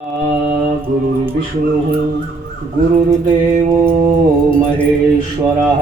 गुरुर्विष्णुः गुरुर्देवो महेश्वरः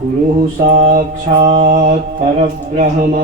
गुरुः साक्षात् परब्रह्म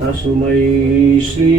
तस्मै श्री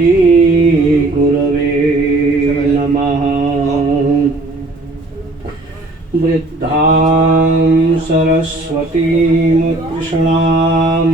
गुरवे नमः। वृद्धां सरस्वतीं कृष्णां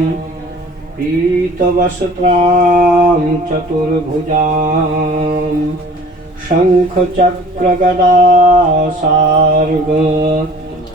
पीतवस्त्रां चतुर्भुजां शङ्खचक्रगदा सार्ग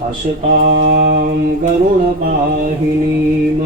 हस्तां गरुडवाहिनीं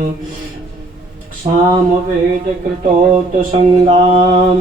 सामवेदकृतोत्सङ्गां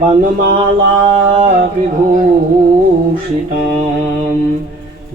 वनमाला विभूषितां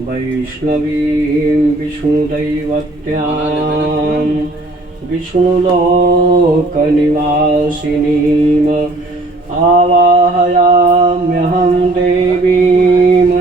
वैष्णवीं विष्णुदैवत्यां विष्णुलोकनिवासिनीम् आवाहयाम्यहं देवीम्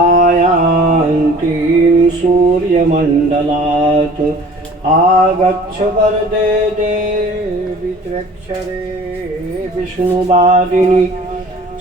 आयान्तीं सूर्यमण्डलात् आगच्छ वरदे देवी त्र्यक्षरे विष्णुवादिनी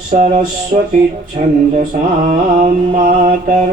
सरस्वती छन्दसां मातर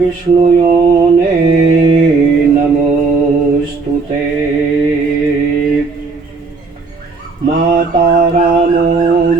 विष्णुयोने नमोस्तुते। माता रामो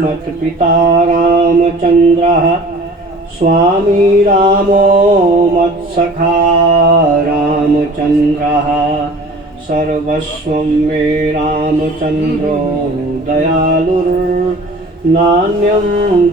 मत्पिता रामचन्द्रः स्वामी रामो मत्सखा रामचन्द्रः सर्वस्वं मे रामचन्द्रो दयालुर्नान्यं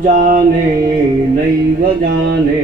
जाने नैव जाने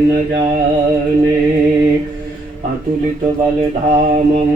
न जाने। अतुलितबलधामं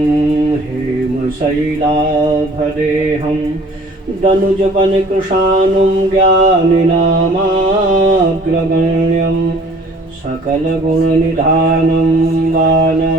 हेमशैलाभदेहं दनुजवनकृशानुं ज्ञानिनामाग्रगण्यं सकलगुणनिधानं वानराणामधीशं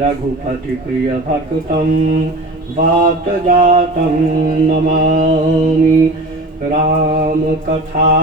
रघुपतिप्रियभक्तं वातजातं नमामि। रामकथा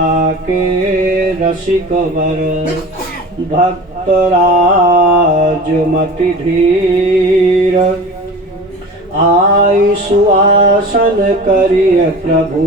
के रसिकवर भक्तराजमति धीर आय सुआसन करिय प्रभु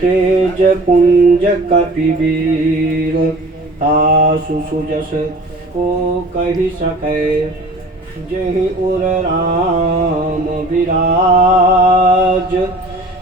तेज पुंज कपिवीर। आसु सुजस को कहि सकै जेहि उर राम विराज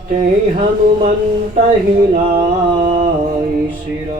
ते हनुमंत ही नाई सिर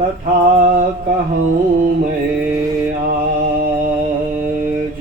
कथा कहूँ मैं आज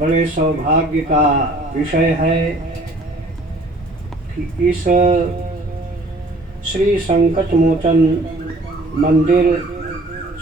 बड़े सौभाग्य का विषय है कि इस श्री संकट मोचन मंदिर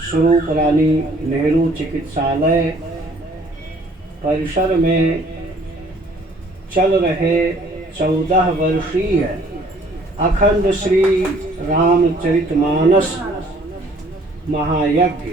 स्वरूप रानी नेहरू चिकित्सालय परिसर में चल रहे 14 वर्षीय अखंड श्री रामचरितमानस महायज्ञ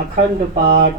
अखंड पाठ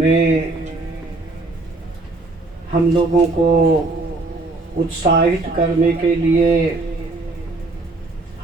में हम लोगों को उत्साहित करने के लिए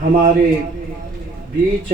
हमारे बीच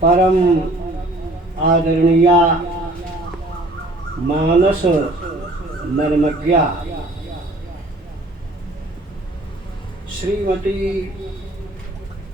परम आदरणीया मानस नर्मज्ञा श्रीमती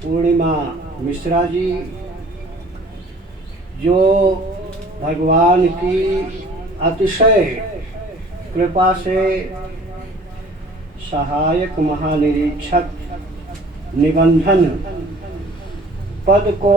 पूर्णिमा मिश्रा जी जो भगवान की अतिशय कृपा से सहायक महानिरीक्षक निबंधन पद को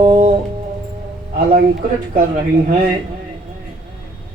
अलंकृत कर रही हैं।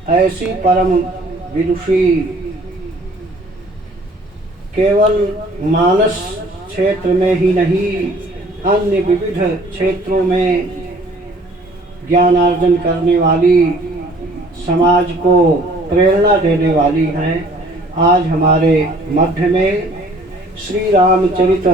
ऐसी परम विदुषी केवल मानस क्षेत्र में ही नहीं अन्य विविध क्षेत्रों में ज्ञानार्जन करने वाली समाज को प्रेरणा देने वाली हैं। आज हमारे मध्य में श्री रामचरित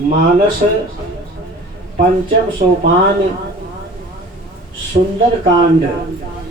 मानस पंचम सोपान सुंदर कांड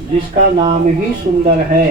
जिसका नाम ही सुंदर है,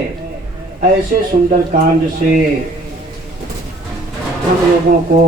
ऐसे सुंदर कांड से हम लोगों को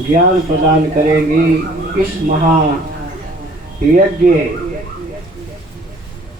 ज्ञान प्रदान करेंगी। इस महा यज्ञ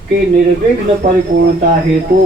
की निर्विघ्न परिपूर्णता हेतु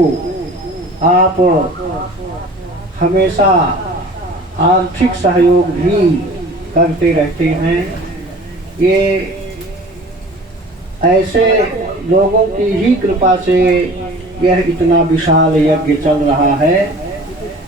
आप हमेशा आर्थिक सहयोग भी करते रहते हैं। ये ऐसे लोगों की ही कृपा से यह इतना विशाल यज्ञ चल रहा है।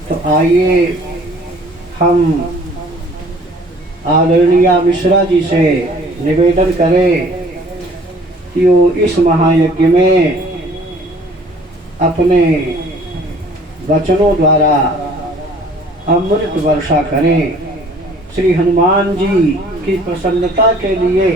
तो आइए हम आदरणीय मिश्रा जी से निवेदन करें कि वो इस महायज्ञ में अपने वचनों द्वारा अमृत वर्षा करें। श्री हनुमान जी की प्रसन्नता के लिए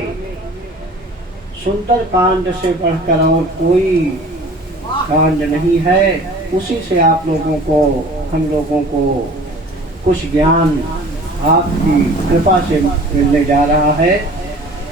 सुंदर कांड से बढ़कर और कोई कांड नहीं है। उसी से आप लोगों को, हम लोगों को कुछ ज्ञान आपकी कृपा से मिलने जा रहा है।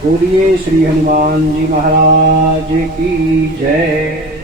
बोलिए श्री हनुमान जी महाराज की जय।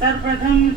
सर्वप्रथम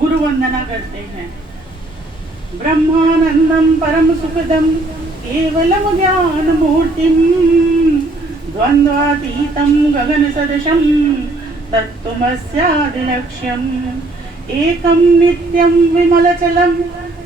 गुरु वंदना करते हैं। ब्रह्मानंदम परम सुखदम केवलम ज्ञान मूर्तिम द्वंद्वातीतं गगन सदृशं तत्त्वमस्यादिलक्ष्यम् एकं नित्यं विमलचलं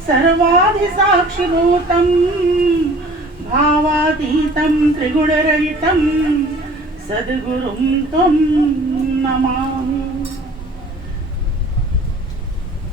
सर्वाधिसाक्षिभूतं भावातीतं त्रिगुणरहितं सद्गुरुं त्वं नमामि।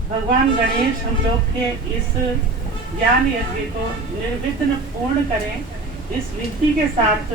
भगवान गणेश हम लोग के इस ज्ञान यज्ञ को निर्विघ्न पूर्ण करें, इस विधि के साथ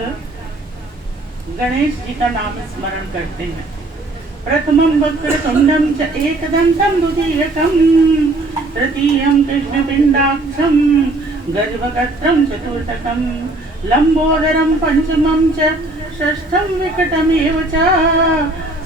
गणेश जी का नाम स्मरण करते हैं। प्रथमं वक्रतुंडं च एकदंतं द्वितीयकं तृतीयं कृष्णपिंडाक्षं गजवक्त्रं चतुर्थकं लंबोदरं पंचमं च षष्ठं विकटमेव च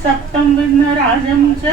सप्तम विघ्नराजं च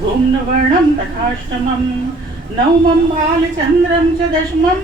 धूम्रवर्णं तथाष्टमं नवमं भालचंद्रं च दशमं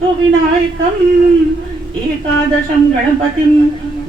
तु विनायकं एकादशं गणपतिं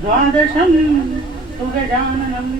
द्वादशं तु गजाननम्।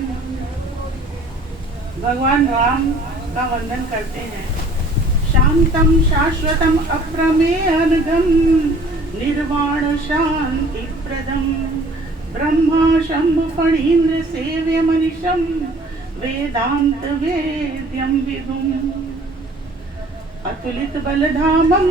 भगवान राम का वंदन करते हैं। शांतम शाश्वतम अप्रमेयनघम निर्वाण शांति प्रदम ब्रह्मा शंभु फणीन्द्र सेव्य मनीषम वेदांत वेद्यम विभुम अतुलित बलधामम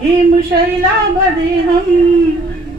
हेम शैलाभदेहम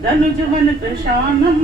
धनुजवन कृशानम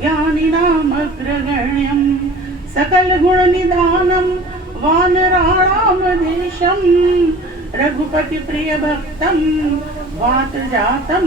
ज्ञानिनाम अग्रगण्यम सकल गुण निधानम वानराणाम देशम रघुपति प्रिय भक्तम वात जातम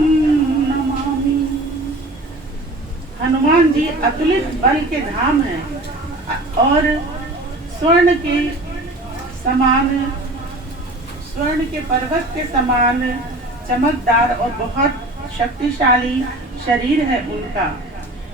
नमामि। हनुमान जी अतुलित बल के धाम हैं और स्वर्ण के समान, स्वर्ण के पर्वत के समान चमकदार और बहुत शक्तिशाली शरीर है उनका।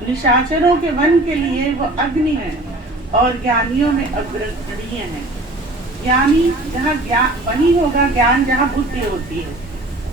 निशाचरों के वन के लिए वो अग्नि है और ज्ञानियों में अग्रगण्य है। ज्ञानी जहाँ ज्ञान वही होगा, ज्ञान जहाँ बुद्धि होती है,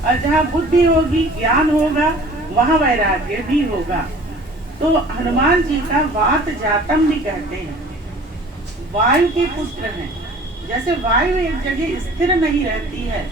और जहाँ बुद्धि होगी ज्ञान होगा वहाँ वैराग्य भी होगा। तो हनुमान जी का वात जातम भी कहते हैं, वायु के पुत्र हैं। जैसे वायु एक जगह स्थिर नहीं रहती है,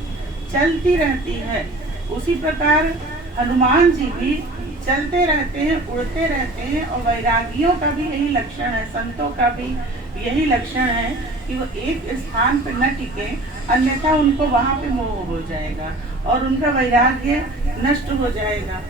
चलती रहती है, उसी प्रकार हनुमान जी भी चलते रहते हैं, उड़ते रहते हैं। और वैरागियों का भी यही लक्षण है, संतों का भी यही लक्षण है कि वो एक स्थान पर न टिके, अन्यथा उनको वहाँ पे मोह हो जाएगा और उनका वैराग्य नष्ट हो जाएगा।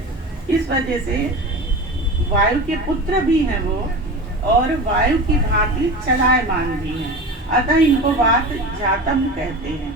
इस वजह से वायु के पुत्र भी हैं वो, और वायु की भांति चलायमान भी हैं। अतः इनको वात जातम कहते हैं।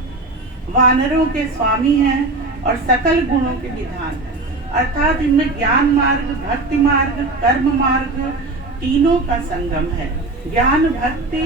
वानरों के स्वामी हैं और सकल गुणों के निधान है, अर्थात इनमें ज्ञान मार्ग, भक्ति मार्ग, कर्म मार्ग तीनों का संगम है। ज्ञान, भक्ति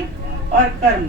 और कर्म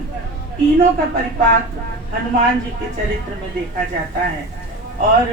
तीनों का परिपाक हनुमान जी के चरित्र में देखा जाता है और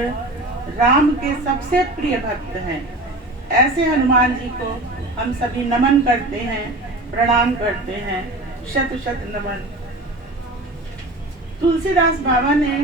राम के सबसे प्रिय भक्त हैं। ऐसे हनुमान जी को हम सभी नमन करते हैं, प्रणाम करते हैं। शत शत नमन। तुलसीदास बाबा ने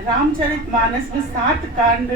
रामचरितमानस में 7 कांड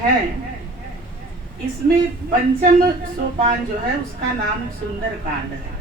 हैं। इसमें पंचम सोपान जो है उसका नाम सुंदर कांड है।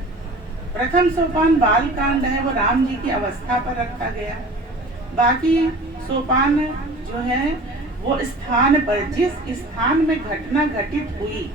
प्रथम सोपान बाल कांड है, वो राम जी की अवस्था पर रखा गया। बाकी सोपान जो है वो स्थान पर, जिस स्थान में घटना घटित हुई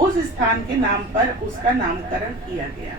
उस स्थान के नाम पर उसका नामकरण किया गया।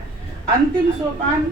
अंतिम सोपान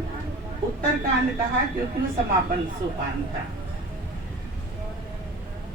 उत्तरकांड कहा क्योंकि वो समापन सोपान था।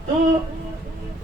तो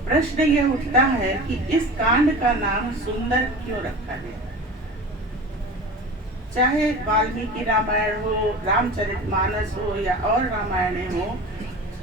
प्रश्न ये उठता है कि इस कांड का नाम सुंदर क्यों रखा गया? चाहे वाल्मीकि रामायण हो, रामचरितमानस हो या और रामायण हो,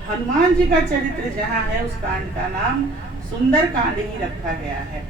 हनुमान जी का चरित्र जहाँ है उस कांड का नाम सुंदर कांड ही रखा गया है।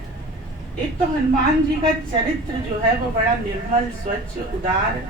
एक तो हनुमान जी का चरित्र जो है वो बड़ा निर्मल, स्वच्छ, उदार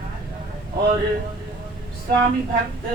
और स्वामी भक्त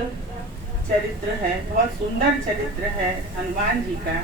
चरित्र है, बहुत सुंदर चरित्र है हनुमान जी का।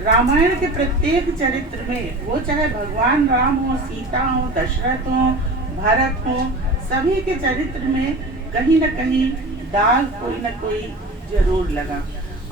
रामायण के प्रत्येक चरित्र में, वो चाहे भगवान राम हो, सीता हो, दशरथ हो, भरत हो, सभी के चरित्र में कहीं न कहीं दाग कोई न कोई जरूर लगा।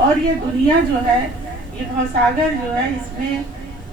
और ये दुनिया जो है, ये भवसागर जो है, इसमें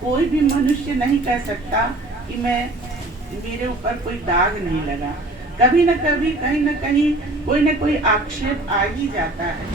कोई भी मनुष्य नहीं कह सकता कि मेरे ऊपर कोई दाग नहीं लगा। कभी न कभी कहीं न कहीं कोई न कोई आक्षेप आ ही जाता है।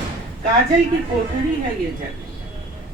काजल की कोठरी है ये जग,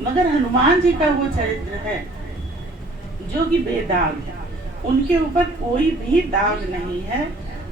मगर हनुमान जी का वो चरित्र है जो कि बेदाग है, उनके ऊपर कोई भी दाग नहीं है।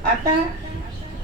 अतः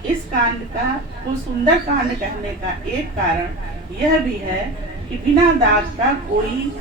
इस कांड का वो सुंदर कांड कहने का एक कारण यह भी है कि बिना दाग का कोई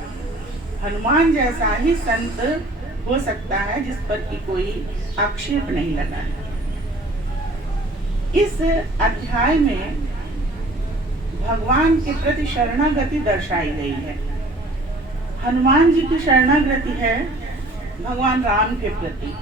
हनुमान जैसा ही संत हो सकता है जिस पर कि कोई आक्षेप नहीं लगा है। इस अध्याय में भगवान के प्रति शरणागति दर्शाई गई है। हनुमान जी की शरणागति है भगवान राम के प्रति।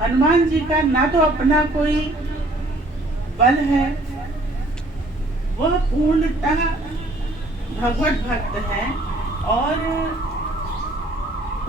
हनुमान जी का ना तो अपना कोई बल है, वह पूर्णतः भगवत भक्त है और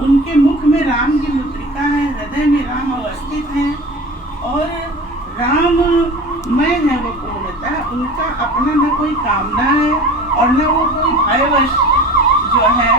उनके मुख में राम की मुद्रिका है, हृदय में राम अवस्थित है और राम मैं है वो पूर्णतः। उनका अपना न कोई कामना है और न वो कोई भयवश जो है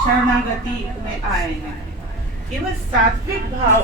शरणागति में आए हैं। केवल सात्विक भाव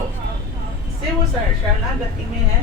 से वो शरणागति में है।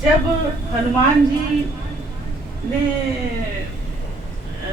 जब हनुमान जी ने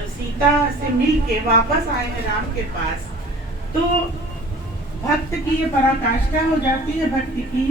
सीता से मिल के वापस आए हैं राम के पास, तो भक्त की ये पराकाष्ठा हो जाती है भक्ति की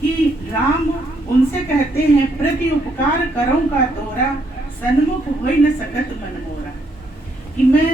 कि राम उनसे कहते हैं, प्रति उपकार करो का तोरा, सन्मुख होई न सकत मन मोरा। कि मैं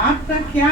आपका क्या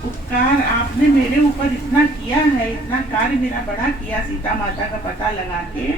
उपकार, आपने मेरे ऊपर इतना किया है, इतना कार्य मेरा बड़ा किया सीता माता का पता लगा के,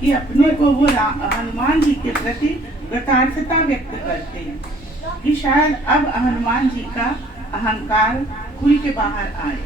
कि अपने को वो हनुमान जी के प्रति कृतार्थता व्यक्त करते हैं कि शायद अब हनुमान जी का अहंकार खुल के बाहर आए।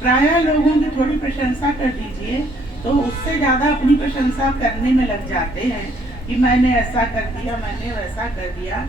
प्रायः लोगों की थोड़ी प्रशंसा कर दीजिए तो उससे ज्यादा अपनी प्रशंसा करने में लग जाते हैं कि मैंने ऐसा कर दिया, मैंने वैसा कर दिया।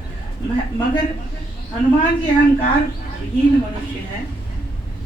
मगर हनुमान जी अहंकार विहीन मनुष्य हैं,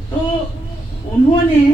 तो उन्होंने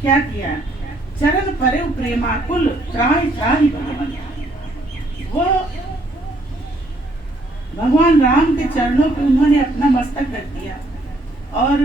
क्या किया? चरण परे प्रेमाकुल त्राहि त्राहि भगवान। वो भगवान राम के चरणों पे उन्होंने अपना मस्तक रख दिया और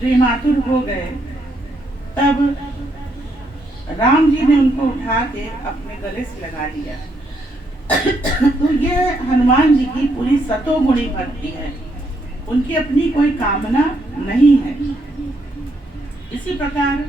प्रेमातुर हो गए। तब राम जी ने उनको उठा के अपने गले से लगा लिया। तो ये हनुमान जी की पूरी सतोगुणी भक्ति है, उनकी अपनी कोई कामना नहीं है। इसी प्रकार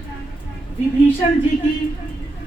विभीषण जी की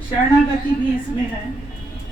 शरणागति भी इसमें है।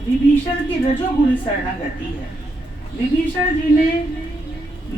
विभीषण की रजोगुणी शरणागति है। विभीषण जी ने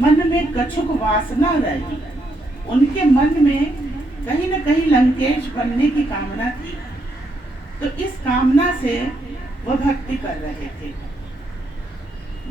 मन में कछुक वासना रही, उनके मन में कहीं न कहीं लंकेश बनने की कामना थी, तो इस कामना से वह भक्ति कर रहे थे।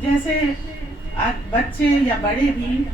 जैसे आज बच्चे या बड़े भी,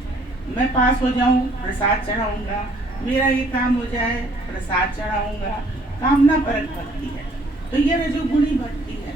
मैं पास हो जाऊं प्रसाद चढ़ाऊंगा, मेरा ये काम हो जाए प्रसाद चढ़ाऊंगा, कामना परक भक्ति है। तो ये रजोगुणी भक्ति है।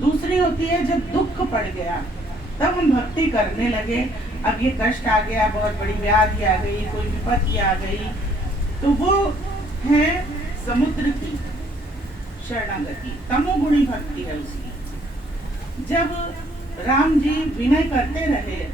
दूसरी होती है जब दुख पड़ गया तब हम भक्ति करने लगे। अब ये कष्ट आ गया, बहुत बड़ी व्याधि आ गई, कोई विपत्ति आ गई, तो वो है समुद्र की शरणागति, तमोगुणी भक्ति है उसकी। जब राम जी विनय करते रहे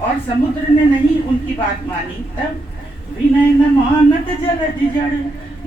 और समुद्र ने नहीं उनकी बात मानी, तब विनय न मानत जलधि जड़,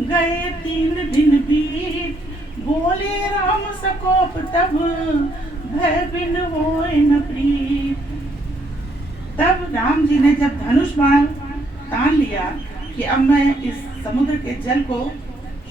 गए 3 दिन बीत, बोले राम सकोप तब, भय बिन होए न प्रीत। तब राम जी ने जब धनुष बाण तान लिया कि अब मैं इस समुद्र के जल को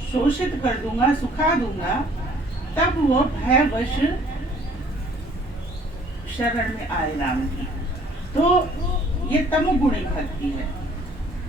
शोषित कर दूंगा, सुखा दूंगा, तब वो भयवश शरण में आए राम जी। तो ये तमोगुणी भक्ति है।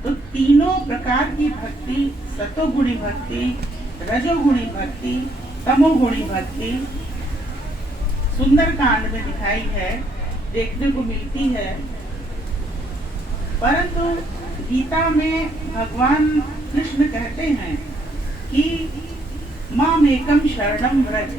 तो तीनों प्रकार की भक्ति, सतोगुणी भक्ति, रजोगुणी भक्ति, तमोगुणी भक्ति सुंदरकांड में दिखाई है, देखने को मिलती है। परंतु गीता में भगवान कृष्ण कहते हैं कि माम एकम शरणम व्रज,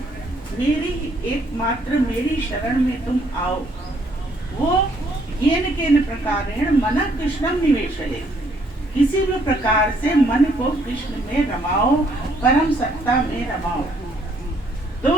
मेरी एकमात्र मेरी शरण में तुम आओ। वो येन केन प्रकारेण मन कृष्णम निवेशये, किसी भी प्रकार से मन को कृष्ण में रमाओ, परम सत्ता में रमाओ। तो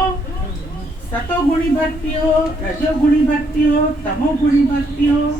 सतोगुणी भक्ति हो, रजोगुणी भक्ति हो, तमोगुणी भक्ति हो,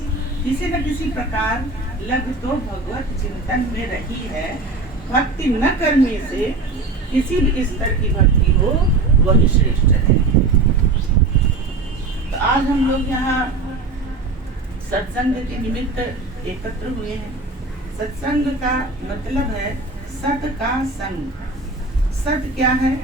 किसी न किसी प्रकार लग तो भगवत चिंतन में रही है। भक्ति न करने से किसी भी स्तर की भक्ति हो वही श्रेष्ठ है। तो आज हम लोग यहाँ सत्संग के निमित्त एकत्र हुए हैं। सत्संग का मतलब है सत का संग। सत क्या है?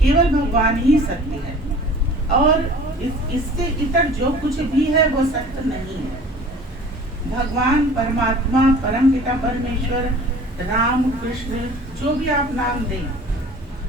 केवल भगवान ही सत्य है और इससे इतर जो कुछ भी है वो सत्य नहीं है। भगवान परमात्मा, परम पिता परमेश्वर, राम, कृष्ण, जो भी आप नाम दें,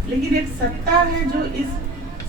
लेकिन एक सत्ता है जो इस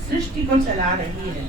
सृष्टि को चला रही है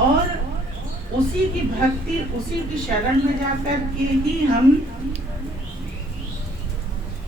और उसी की भक्ति, उसी की शरण में जाकर के ही हम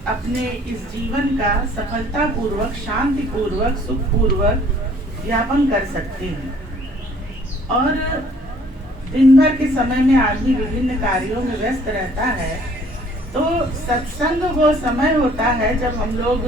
अपने इस जीवन का सफलता पूर्वक, शांति पूर्वक, सुख पूर्वक व्यापन कर सकते हैं। और दिन भर के समय में आदमी विभिन्न कार्यों में व्यस्त रहता है, तो सत्संग वो समय होता है जब हम लोग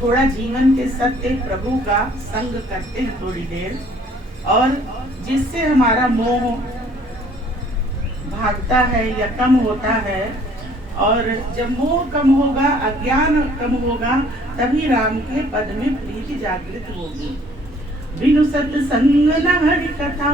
थोड़ा जीवन के सत्य प्रभु का संग करते हैं थोड़ी देर, और जिससे हमारा मोह भागता है या कम होता है। और जब मोह कम होगा, अज्ञान कम होगा, तभी राम के पद में प्रीति जागृत होगी। बिनु सत्संग न हरि कथा,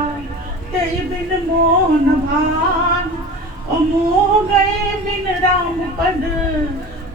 ते बिन मोह न भान, और मोह गए बिन राम पद,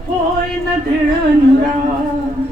होय न दृढ़ अनुराग।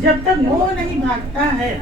जब तक मोह नहीं भागता है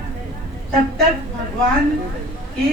तब तक भगवान के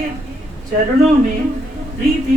चरणों में प्रीति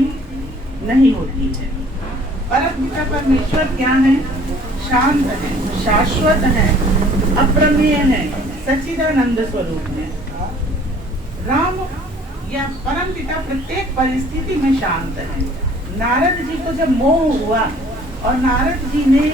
नहीं होती है। परमपिता परमेश्वर क्या है? शांत है, शाश्वत है, अप्रमेय है, सच्चिदानंद स्वरूप है। राम या परमपिता प्रत्येक परिस्थिति में शांत है। नारद जी को जब मोह हुआ और नारद जी ने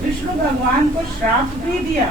विष्णु भगवान को श्राप भी दिया,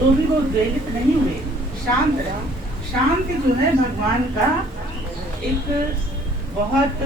तो भी वो द्वेलित नहीं हुए, शांत रहे। शांति जो है भगवान का एक बहुत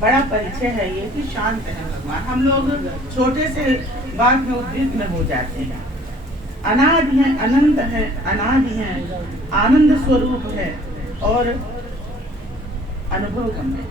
बड़ा परिचय है, ये कि शांत है भगवान। हम लोग छोटे से बात में उद्विग्न हो जाते हैं। अनादि है, अनंत है, अनादि है, आनंद स्वरूप है और अनुभव है,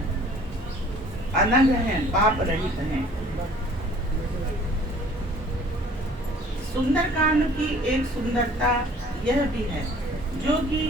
अनग है, पाप रहित है। सुंदरकांड की एक सुंदरता यह भी है जो कि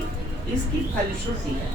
इसकी फलश्रुति है।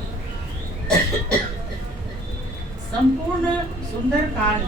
संपूर्ण सुंदरकांड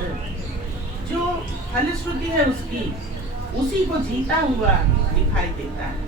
जो फलश्रुति है उसकी, उसी को जीता हुआ दिखाई देता है।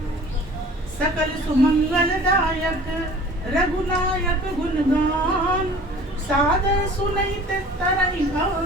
सकल सुमंगलदायक रघुनायक गुणगान, सादर सुनहित तरहि भव,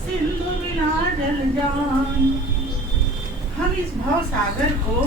सिंधु बिना जल जान। हम इस भव सागर को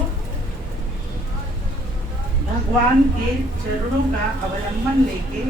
भगवान के चरणों का अवलंबन लेके,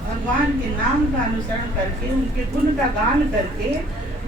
भगवान के नाम का अनुसरण करके, उनके गुण का गान करके,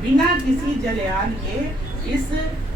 बिना किसी जलयान के इस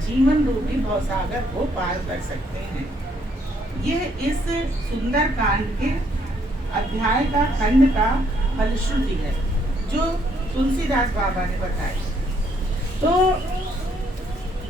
जीवन रूपी भवसागर को पार कर सकते हैं। यह इस सुंदर कांड के अध्याय का, खंड का फलश्रुति है जो तुलसीदास बाबा ने बताई। तो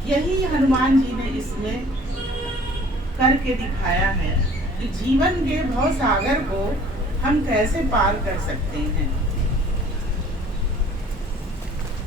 यही हनुमान जी ने इसमें करके दिखाया है कि जीवन के भवसागर को हम कैसे पार कर सकते हैं।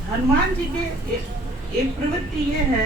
हनुमान जी के एक प्रवृत्ति ये है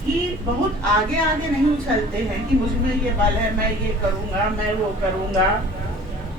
कि बहुत आगे आगे नहीं उछलते हैं कि मुझ में ये बल है, मैं ये करूंगा, मैं वो करूंगा।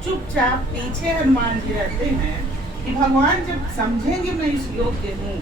चुपचाप पीछे हनुमान जी रहते हैं कि भगवान जब समझेंगे मैं इस योग्य हूँ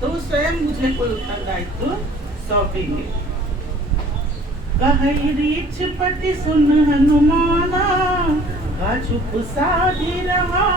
तो स्वयं मुझे कोई उत्तरदायित्व सौंपेंगे। कहि रीछ पति सुन हनुमाना, का चुप साधी रहा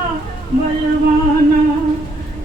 बलवाना।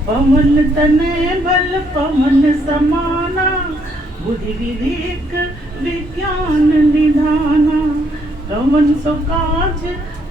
पवन तनय बल पवन समाना, बुद्धि विवेक विज्ञान निधाना। कवन सो काज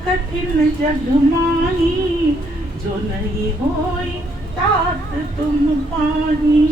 कठिन जग माही, जो नहीं होई तात तुम पाही।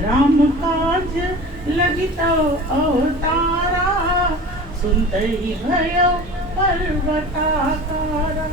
राम काज लगितो अवतारा, सुनते ही भयो पर्वताकारा।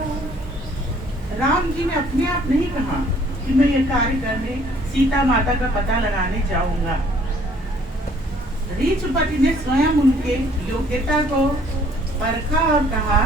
राम जी ने अपने आप नहीं कहा कि मैं ये कार्य करने सीता माता का पता लगाने जाऊंगा। रीछपति ने स्वयं उनके योग्यता को परखा और कहा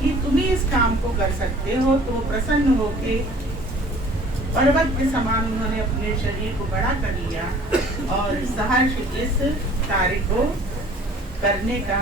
कि तुम ही इस काम को कर सकते हो। तो वो प्रसन्न होके पर्वत के समान उन्होंने अपने शरीर को बड़ा कर लिया और सहर्ष इस कार्य को करने का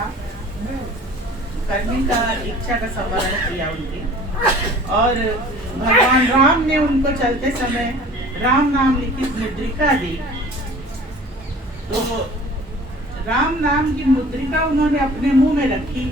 इच्छा का संवरण किया उनकी। और भगवान राम ने उनको चलते समय राम नाम लिखित मुद्रिका दी। तो राम नाम की मुद्रिका उन्होंने अपने मुंह में रखी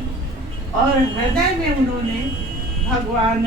और हृदय में उन्होंने भगवान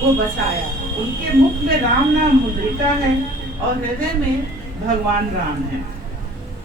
को बसाया। उनके मुख में राम नाम मुद्रिका है और हृदय में भगवान राम है।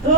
तो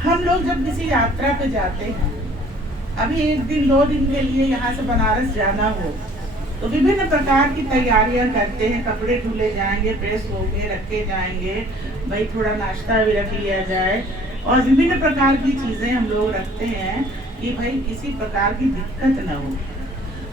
हम लोग जब किसी यात्रा पे जाते हैं, अभी 1 दिन 2 दिन के लिए यहाँ से बनारस जाना हो तो विभिन्न प्रकार की तैयारियां करते हैं। कपड़े धुले जाएंगे, प्रेस होंगे, रखे जाएंगे, भाई थोड़ा नाश्ता भी रख लिया जाए और विभिन्न प्रकार की चीजें हम लोग रखते हैं कि भाई किसी प्रकार की दिक्कत न हो।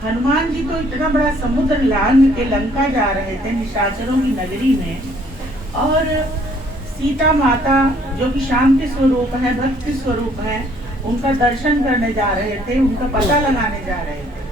हनुमान जी तो इतना बड़ा समुद्र लांघ के लंका जा रहे थे, निशाचरों की नगरी में, और सीता माता जो कि शांति स्वरूप है, भक्ति स्वरूप है, उनका दर्शन करने जा रहे थे, उनका पता लगाने जा रहे थे।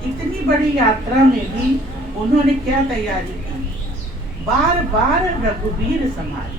इतनी बड़ी यात्रा में भी उन्होंने क्या तैयारी की? बार बार रघुबीर समाई,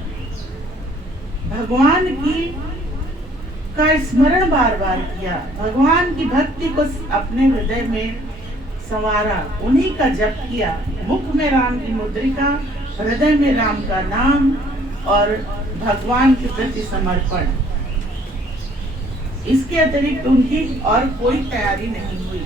भगवान की का स्मरण बार बार किया, भगवान की भक्ति को अपने हृदय में संवारा, उन्हीं का जप किया। मुख में राम की मुद्रिका, हृदय में राम का नाम और भगवान के प्रति समर्पण। इसके अतिरिक्त उनकी और कोई तैयारी नहीं हुई।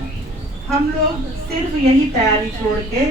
हम लोग सिर्फ यही तैयारी छोड़ के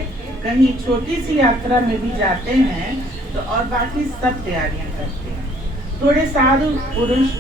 कहीं छोटी सी यात्रा में भी जाते हैं तो और बाकी सब तैयारियां करते हैं। थोड़े साधु पुरुष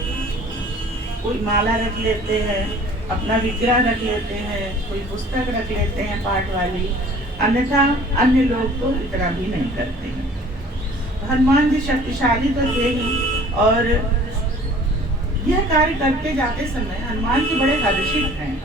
कोई माला रख लेते हैं, अपना विग्रह रख लेते हैं, कोई पुस्तक रख लेते हैं पाठ वाली, अन्यथा अन्य लोग तो इतना भी नहीं करते हैं। हनुमान जी शक्तिशाली तो थे ही, और यह कार्य करके जाते समय हनुमान जी बड़े हर्षित हैं।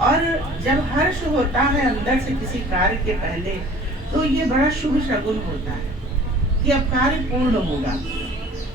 और जब हर्ष होता है अंदर से किसी कार्य के पहले, तो ये बड़ा शुभ शगुन होता है कि अब कार्य पूर्ण होगा।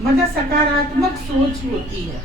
मतलब सकारात्मक सोच होती है,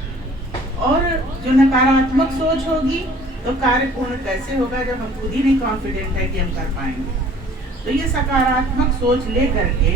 और जो नकारात्मक सोच होगी तो कार्य पूर्ण कैसे होगा जब हम खुद ही नहीं कॉन्फिडेंट है कि हम कर पाएंगे। तो ये सकारात्मक सोच ले करके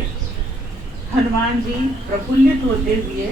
हनुमान जी प्रफुल्लित होते हुए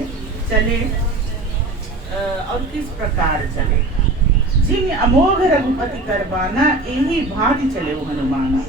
चले। और किस प्रकार चले? जिन अमोघ रघुपति करबाना, यही भांति चले वो हनुमाना।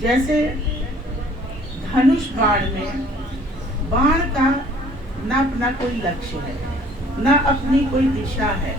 जैसे धनुष बाण में बाण का न अपना कोई लक्ष्य है, न अपनी कोई दिशा है,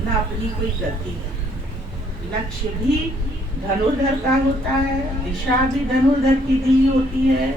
न अपनी कोई गति है। लक्ष्य भी धनुर्धर का होता है, दिशा भी धनुर्धर की दी होती है,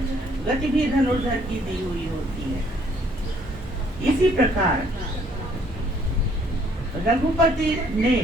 गति भी धनुर्धर की दी हुई होती है। इसी प्रकार रघुपति ने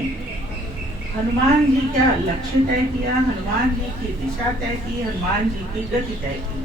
हनुमान जी का लक्ष्य तय किया, हनुमान जी की दिशा तय की, हनुमान जी की गति तय की।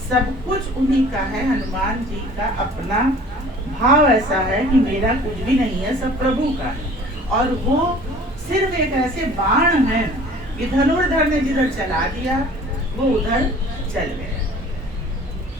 सब कुछ उन्हीं का है। हनुमान जी का अपना भाव ऐसा है कि मेरा कुछ भी नहीं है, सब प्रभु का है। और वो सिर्फ एक ऐसे बाण है कि धनुर्धर ने जिधर चला दिया वो उधर चल गए।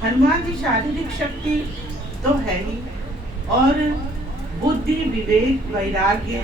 हनुमान जी शारीरिक शक्ति तो है ही, और बुद्धि, विवेक, वैराग्य,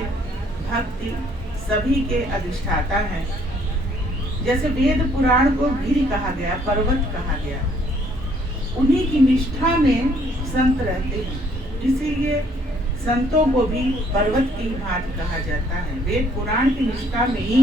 भक्ति सभी के अधिष्ठाता हैं। जैसे वेद पुराण को गिरि कहा गया, पर्वत कहा गया, उन्हीं की निष्ठा में संत रहते हैं, इसीलिए संतों को भी पर्वत की भांति कहा जाता है। वेद पुराण की निष्ठा में ही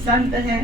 संत हैं,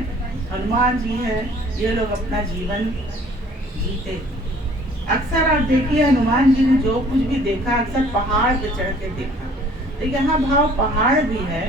हनुमान जी हैं, ये लोग अपना जीवन जीते। अक्सर आप देखिए हनुमान जी ने जो कुछ भी देखा अक्सर पहाड़ पे चढ़ के देखा, तो यहाँ भाव पहाड़ भी है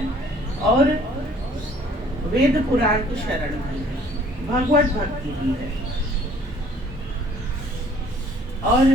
और वेद पुराण की शरण भी है, भगवत भक्ति भी है। और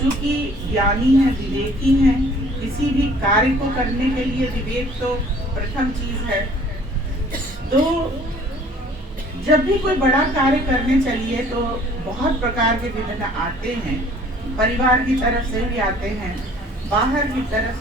चूंकि ज्ञानी है, विवेकी है, किसी भी कार्य को करने के लिए विवेक तो प्रथम चीज है। तो जब भी कोई बड़ा कार्य करने चलिए तो बहुत प्रकार के विघ्न आते हैं, परिवार की तरफ से भी आते हैं, बाहर की तरफ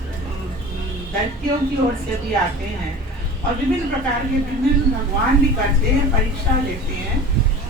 व्यक्तियों की ओर से भी आते हैं, और विभिन्न प्रकार के विभिन्न भगवान भी करते हैं, परीक्षा लेते हैं।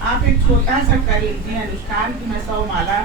आप एक छोटा सा कर लीजिए अनुष्ठान की मैं 100 माला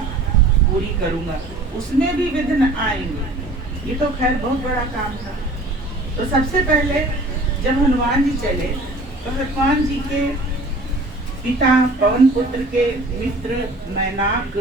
पूरी करूंगा, उसमें भी विघ्न आएंगे। ये तो खैर बहुत बड़ा काम था। तो सबसे पहले जब हनुमान जी चले तो हनुमान जी के पिता पवन पुत्र के मित्र मैनाक,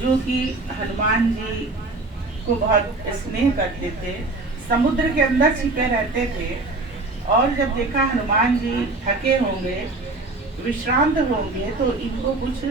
जो कि हनुमान जी को बहुत स्नेह करते थे, समुद्र के अंदर छिपे रहते थे, और जब देखा हनुमान जी थके होंगे, विश्रांत होंगे, तो इनको कुछ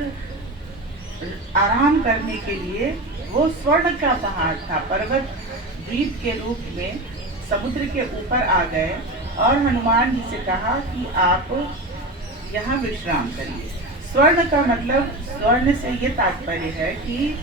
आराम करने के लिए वो स्वर्ण का पहाड़ था, पर्वत द्वीप के रूप में समुद्र के ऊपर आ गए और हनुमान जी से कहा कि आप यहाँ विश्राम करिए। स्वर्ण का मतलब, स्वर्ण से ये तात्पर्य है कि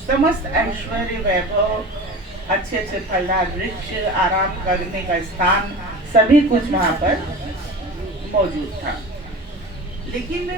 समस्त ऐश्वर्य, वैभव, अच्छे अच्छे फलदार वृक्ष, आराम करने का स्थान, सभी कुछ वहाँ पर मौजूद था। लेकिन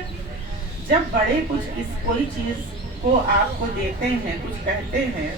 जब बड़े कुछ इस कोई चीज को आपको देते हैं, कुछ कहते हैं,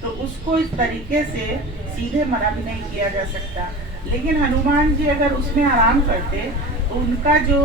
तो उसको इस तरीके से सीधे मना भी नहीं किया जा सकता। लेकिन हनुमान जी अगर उसमें आराम करते तो उनका जो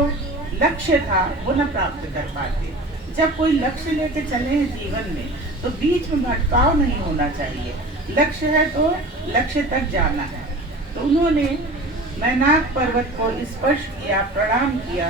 लक्ष्य था वो न प्राप्त कर पाते। जब कोई लक्ष्य लेके चले हैं जीवन में तो बीच में भटकाव नहीं होना चाहिए। लक्ष्य है तो लक्ष्य तक जाना है। तो उन्होंने मैनाक पर्वत को स्पर्श किया, प्रणाम किया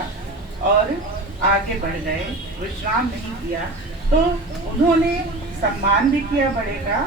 और आगे बढ़ गए, विश्राम नहीं किया। तो उन्होंने सम्मान भी किया बड़े का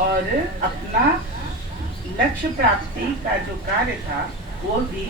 और अपना लक्ष्य प्राप्ति का जो कार्य था वो भी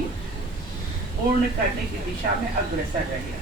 पूर्ण करने की दिशा में अग्रसर रहे।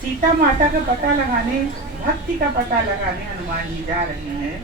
सीता माता का पता लगाने, भक्ति का पता लगाने हनुमान जी जा रहे हैं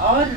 और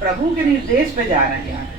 प्रभु के निर्देश पे जा रहे हैं।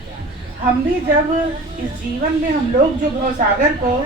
हम भी जब इस जीवन में हम लोग जो भवसागर को,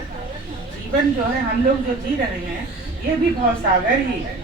जीवन जो है हम लोग जो जी रहे हैं ये भी भवसागर ही है।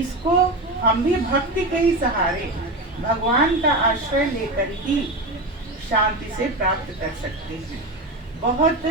इसको हम भी भक्ति के ही सहारे, भगवान का आश्रय लेकर ही शांति से प्राप्त कर सकते हैं। बहुत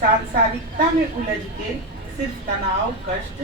सांसारिकता में उलझ के सिर्फ तनाव, कष्ट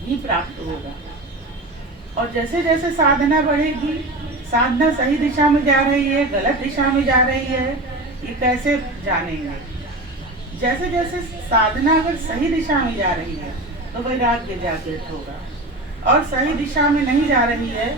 ही प्राप्त होगा। और जैसे जैसे साधना बढ़ेगी, साधना सही दिशा में जा रही है, गलत दिशा में जा रही है, ये कैसे जानेंगे? जैसे जैसे साधना अगर सही दिशा में जा रही है तो वैराग्य जागृत होगा, और सही दिशा में नहीं जा रही है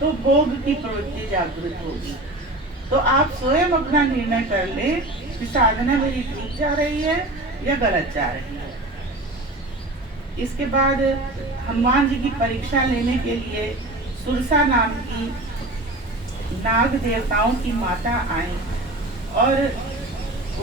तो भोग की प्रवृत्ति जागृत होगी। तो आप स्वयं अपना निर्णय कर ले कि साधना मेरी ठीक जा रही है या गलत जा रही है। इसके बाद हनुमान जी की परीक्षा लेने के लिए सुरसा नाम की नाग देवताओं की माता आई और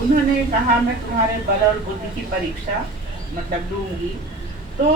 उन्होंने कहा मैं तुम्हारे बल और बुद्धि की परीक्षा मतलब लूंगी। तो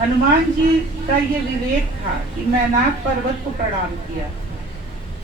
हनुमान जी का ये विवेक था कि मैनाक पर्वत को प्रणाम किया,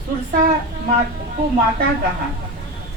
सुरसा को माता कहा,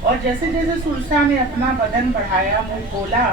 और जैसे जैसे सुरसा ने अपना बदन बढ़ाया, मुंह खोला,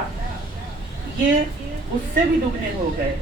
ये उससे भी दुगने हो गए।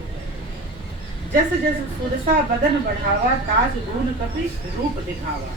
जैसे जैसे सुरसा बदन बढ़ावा, ताज गुण कपि रूप दिखावा,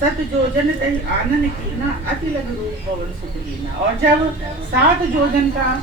सत जोजन तहि आनन कीना, अति लघु रूप पवन सुख लीना। और जब 7 जोजन का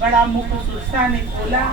बड़ा मुख सुरसा ने खोला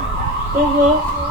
तो वो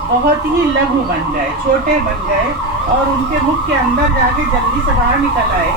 बहुत ही लघु बन गए, छोटे बन गए, और उनके मुख के अंदर जाके जल्दी से बाहर निकल आए,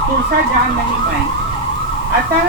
सुरसा जान नहीं पाई। अतः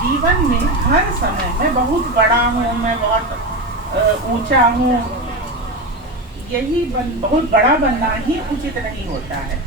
जीवन में हर समय मैं बहुत बड़ा हूँ, मैं बहुत ऊंचा हूँ, यही बहुत बड़ा बनना ही उचित नहीं होता है।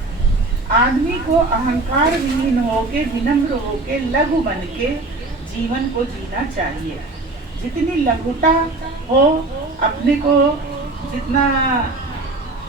आदमी को अहंकार विहीन होके, विनम्र होके, लघु बन के जीवन को जीना चाहिए। जितनी लघुता हो, अपने को जितना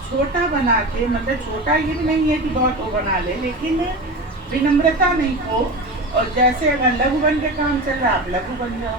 छोटा बना के, मतलब छोटा ये भी नहीं है कि बहुत वो बना ले, लेकिन विनम्रता नहीं हो। और जैसे अगर लघु बन के काम चल रहा, आप लघु बन जाओ।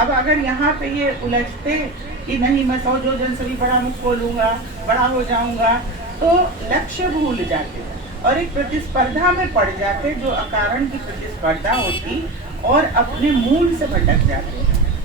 अब अगर यहाँ पे ये उलझते कि नहीं मैं 100 योजन से भी बड़ा मुख खोलूंगा, बड़ा हो जाऊंगा, तो लक्ष्य भूल जाते और एक प्रतिस्पर्धा में पड़ जाते, जो अकारण की प्रतिस्पर्धा होती, और अपने मूल से भटक जाते।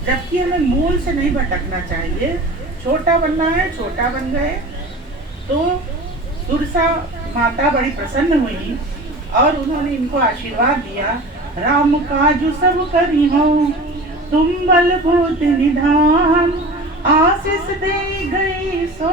जबकि हमें मूल से नहीं भटकना चाहिए। छोटा बनना है, छोटा बन गए। तो सुरसा माता बड़ी प्रसन्न हुई और उन्होंने इनको आशीर्वाद दिया, राम काजु सब करी हो, तुम बल भूत निधान, आशीष दे गई सो,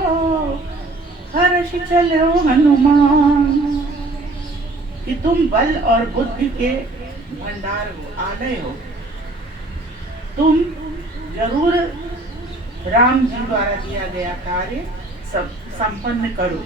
हर्ष चलो हनुमान। कि तुम बल और बुद्धि के भंडार हो, आलय हो, तुम जरूर राम जी द्वारा दिया गया कार्य सब संपन्न करो।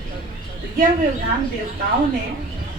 तो यह व्यवधान देवताओं ने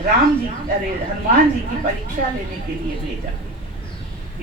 राम जी, अरे हनुमान जी की परीक्षा लेने के लिए भेजा।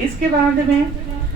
इसके बाद में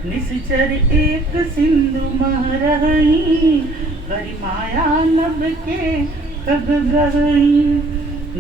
निश्चर एक सिंधु महरही, करि माया नभ के खग गहई,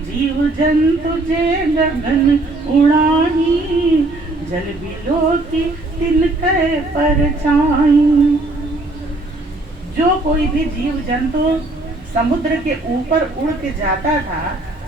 जीव जंतु जे गगन उड़ाही, जल बिलो की तिनके पर छाई। जो कोई भी जीव जंतु समुद्र के ऊपर उड़ के जाता था,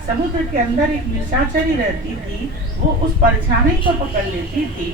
समुद्र के अंदर एक निशाचरी रहती थी, वो उस परछाई को पकड़ लेती थी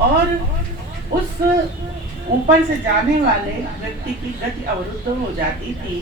और उस ऊपर से जाने वाले व्यक्ति की गति अवरुद्ध हो जाती थी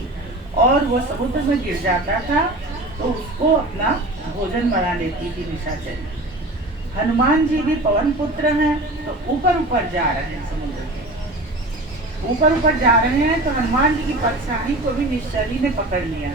और वो समुद्र में गिर जाता था, तो उसको अपना भोजन बना लेती थी निशाचरी। हनुमान जी भी पवन पुत्र हैं, तो ऊपर ऊपर जा रहे हैं, समुद्र के ऊपर ऊपर जा रहे हैं, तो हनुमान जी की परछाई को भी निश्चरी ने पकड़ लिया।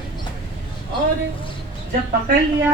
और जब पकड़ लिया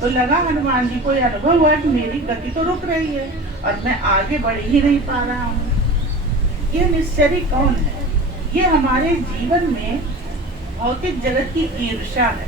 तो लगा हनुमान जी को यह अनुभव हुआ कि मेरी गति तो रुक रही है और मैं आगे बढ़ ही नहीं पा रहा हूँ। ये निश्चरी कौन है? ये हमारे जीवन में भौतिक जगत की ईर्ष्या है।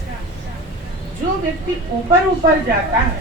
जो व्यक्ति ऊपर ऊपर जाता है,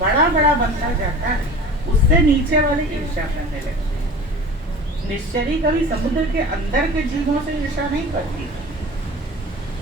बड़ा बड़ा बनता जाता है, उससे नीचे वाले ईर्ष्या करने लगते हैं। निश्चरी कभी समुद्र के अंदर के जीवों से ईर्ष्या नहीं करती।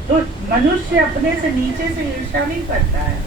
तो मनुष्य अपने से नीचे से ईर्ष्या नहीं करता है,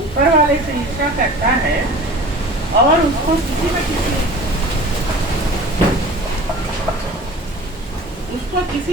ऊपर वाले से ईर्ष्या करता है और उसको किसी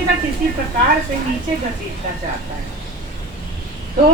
न किसी प्रकार से नीचे घसीटना चाहता है। तो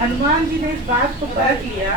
हनुमान जी ने इस बात को परख लिया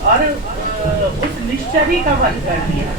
और उस निश्चरी का वध कर दिया।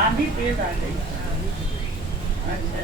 आंधी तेज आ गई। अच्छा,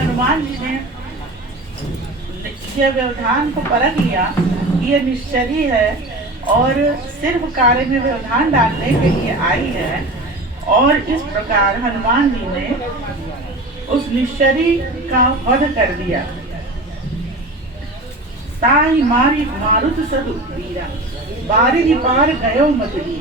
हनुमान जी ने यह व्यवधान को परख लिया कि यह निश्चरी है और सिर्फ कार्य में व्यवधान डालने के लिए आई है। और इस प्रकार हनुमान जी ने उस निश्चरी का वध कर दिया। ताई मारी मारुत सदु वीरा, बारिधि पार गयो मदरी।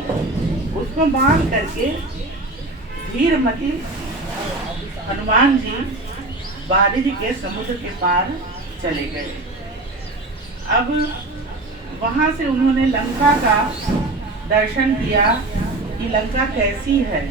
उसको मार करके धीरमती हनुमान जी बारिधि के समुद्र के पार चले गए। अब वहां से उन्होंने लंका का दर्शन किया कि लंका कैसी है।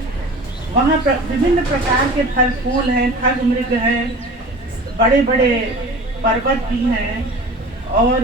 वहाँ विभिन्न प्रकार के फल फूल हैं, खग मृग हैं, बड़े बड़े पर्वत भी हैं और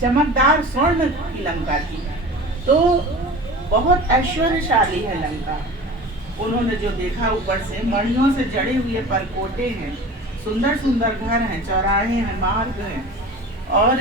चमकदार स्वर्ण की लंका थी। तो बहुत ऐश्वर्यशाली है लंका। उन्होंने जो देखा ऊपर से, मणियों से जड़े हुए परकोटे हैं, सुंदर सुंदर घर हैं, चौराहे हैं, मार्ग हैं और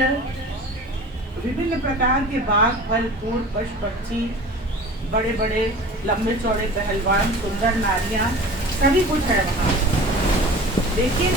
विभिन्न प्रकार के बाग, फल फूल, पशु पक्षी, बड़े बड़े लंबे चौड़े पहलवान, सुंदर नारियां, सभी कुछ है वहाँ। लेकिन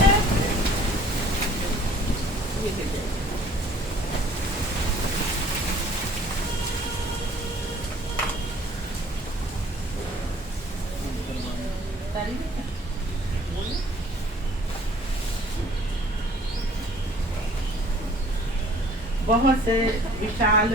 बहुत से विशाल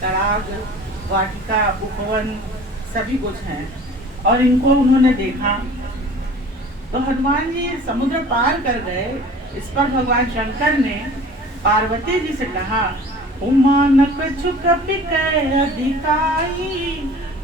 तड़ाग, वाटिका, उपवन सभी कुछ हैं। और इनको उन्होंने देखा तो हनुमान जी समुद्र पार कर गए। इस पर भगवान शंकर ने पार्वती जी से कहा, उमा न कछु कपि कह अधिकाई,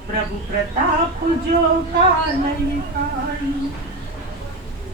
प्रभु प्रताप जो कालहि काई।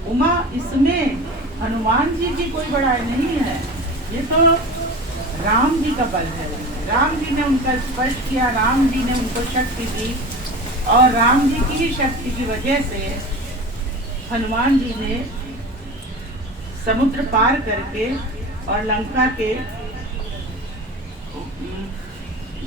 उमा, इसमें हनुमान जी की कोई बड़ाई नहीं है, ये तो राम जी का बल है। राम जी ने उनका स्पर्श किया, राम जी ने उनको शक्ति दी, और राम जी की ही शक्ति की वजह से हनुमान जी ने समुद्र पार करके और लंका के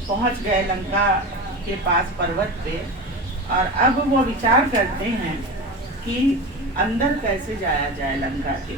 पहुंच गए, लंका के पास पर्वत पे। और अब वो विचार करते हैं कि अंदर कैसे जाया जाए लंका के।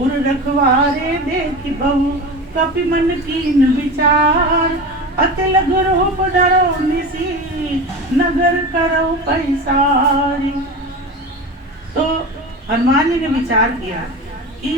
उर रखवारे देख बहु कपि मन कीन विचार, अति लग रूप डरो निसी नगर करो पैसारी। तो हनुमान जी ने विचार किया कि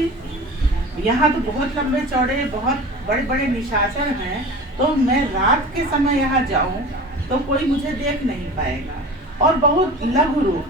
यहाँ तो बहुत लंबे चौड़े, बहुत बड़े बड़े निशाचर हैं, तो मैं रात के समय यहाँ जाऊं तो कोई मुझे देख नहीं पाएगा। और बहुत लघु रूप,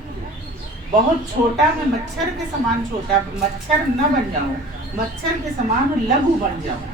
बहुत छोटा, मैं मच्छर के समान छोटा, मच्छर न बन जाऊं, मच्छर के समान लघु बन जाऊं,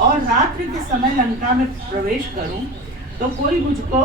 और रात्रि के समय लंका में प्रवेश करूं तो कोई मुझको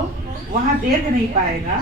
वहां देख नहीं पाएगा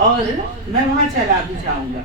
और मैं वहां चला भी जाऊंगा।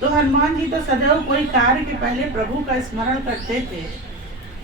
तो हनुमान जी तो सदैव कोई कार्य के पहले प्रभु का स्मरण करते थे।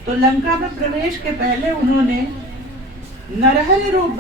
तो लंका में प्रवेश के पहले उन्होंने नरहरि रूप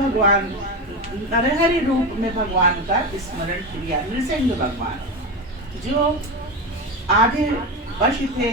में भगवान का स्मरण किया। नृसिंह भगवान जो आधे वश थे,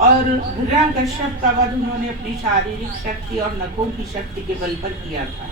और हिरण्यकश्यप का वध उन्होंने अपनी शारीरिक शक्ति और नखों की शक्ति के बल पर किया था।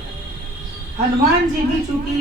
हनुमान जी भी चूंकि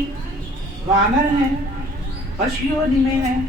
वानर हैं, पशुयोनि में हैं,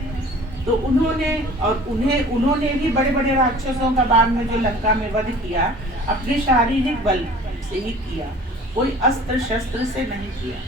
तो उन्होंने भी बड़े बड़े राक्षसों का बाद में जो लंका में वध किया, अपने शारीरिक बल से ही किया, कोई अस्त्र शस्त्र से नहीं किया।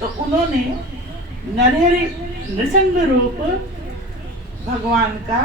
तो उन्होंने नृसिंह रूप भगवान का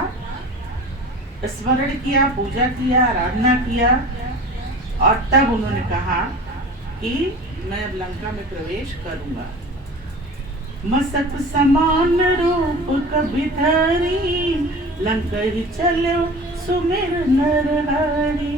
स्मरण किया, पूजा किया, आराधना किया, और तब उन्होंने कहा कि मैं अब लंका में प्रवेश करूंगा। मसक समान रूप कबि धरी, लंकहि चलो सुमिर नरहरि।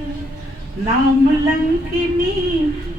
नाम लंकिनी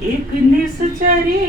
एक निश्चरी,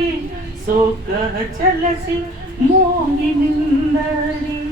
सो कह चलसि मोहि निंदरी।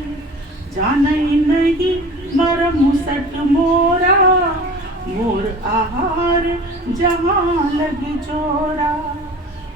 जानई नहीं मरमु सट मोरा, मोर आहार जहाँ लगी जोरा।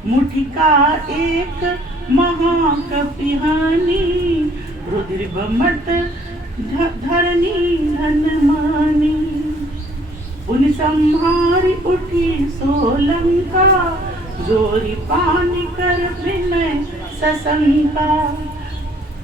मुठिका एक महाकपिहानी, रुद्र बमत धरनी धन मानी। उन संहारी उठी सोलंका, जोरी पानी कर विनय सशंका।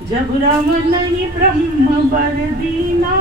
जब राम नहीं ब्रह्म बर दीना,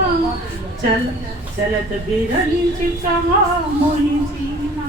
चलत बिरंच कहा मोहि जीना।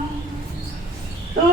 तो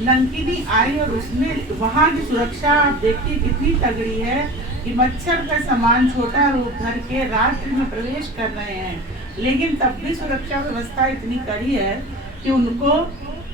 लंकिनी आई और उसने वहां की सुरक्षा आप देखिए कितनी तगड़ी है कि मच्छर का समान छोटा रूप धर के रात्रि में प्रवेश कर रहे हैं, लेकिन तब भी सुरक्षा व्यवस्था इतनी कड़ी है कि उनको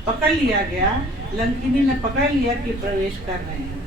पकड़ लिया गया। लंकिनी ने पकड़ लिया कि प्रवेश कर रहे हैं।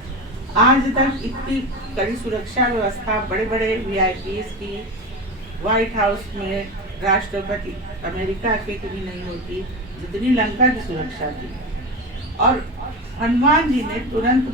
आज तक इतनी कड़ी सुरक्षा व्यवस्था बड़े बड़े VIPs की व्हाइट हाउस में, राष्ट्रपति अमेरिका के भी नहीं होती जितनी लंका की सुरक्षा थी। और हनुमान जी ने तुरंत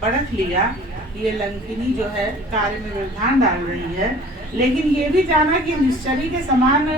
परख लिया कि ये लंकिनी जो है कार्य में व्यवधान डाल रही है, लेकिन ये भी जाना कि निश्चरी के समान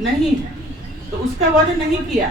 नहीं है, तो उसका वध नहीं किया।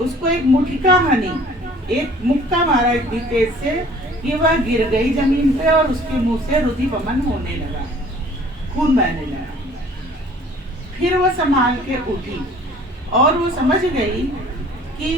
उसको एक मुठिका हानि, एक मुक्का मारा इतनी तेज से कि वह गिर गई जमीन पे और उसके मुंह से रुधिपमन होने लगा, खून बहने लगा। फिर वो संभाल के उठी और वो समझ गई कि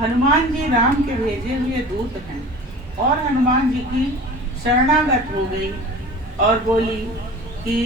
हनुमान जी राम के भेजे हुए दूत हैं, और हनुमान जी की शरणागत हो गई और बोली कि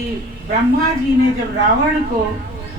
ब्रह्मा जी ने जब रावण को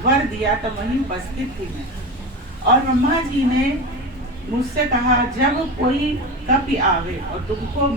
वर दिया तो वहीं उपस्थित थी मैं, और ब्रह्मा जी ने मुझसे कहा जब कोई कपि आवे और तुमको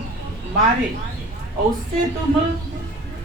मारे और उससे तुम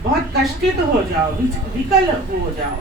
बहुत कष्टित हो जाओ, विकल हो जाओ,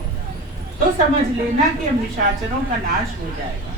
तो समझ लेना कि अब निशाचरों का नाश हो जाएगा।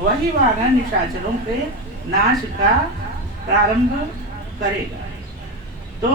वही वानर निशाचरों के नाश का प्रारंभ करेगा। तो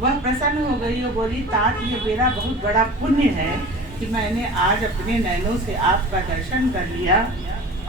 वह प्रसन्न हो गई और बोली, तात ये मेरा बहुत बड़ा पुण्य है कि मैंने आज अपने नैनों से आपका दर्शन कर लिया।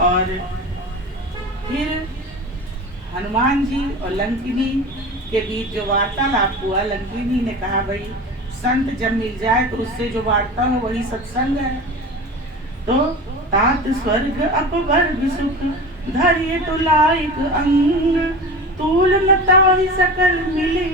और फिर हनुमान जी और लंकिनी के बीच जो वार्तालाप हुआ, लंकिनी ने कहा, भाई संत जब मिल जाए तो उससे जो वार्ता हो वही सत्संग है। तो तात स्वर्ग अपवर्ग सुख धैर्य तो लायक अंग, तूल न ताहि सकल मिले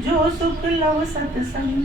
जो सुख लव सत्संग।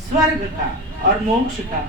स्वर्ग का और मोक्ष का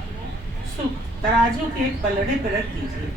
सुख तराजू के एक पलड़े पे रख दीजिए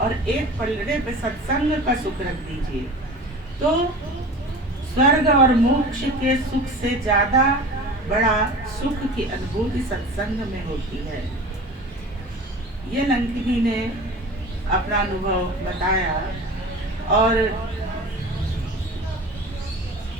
और एक पलड़े पे सत्संग का सुख रख दीजिए, तो स्वर्ग और मोक्ष के सुख से ज्यादा बड़ा सुख की अनुभूति सत्संग में होती है। ये लंकिनी ने अपना अनुभव बताया और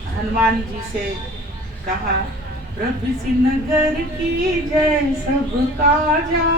हनुमान जी से कहा, प्रभु नगर की जय सब काजा,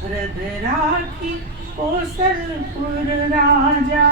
हृदय राखी कौशलपुर राजा,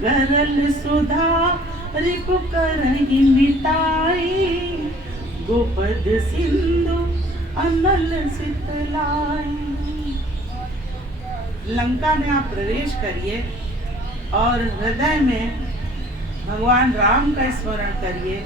गरल सुधा रिपु करहि मिटाई, गोपद सिंधु अनल शीतलाई। लंका में आप प्रवेश करिए और हृदय में भगवान राम का स्मरण करिए,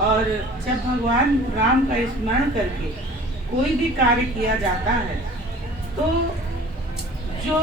और जब भगवान राम का स्मरण करके कोई भी कार्य किया जाता है तो जो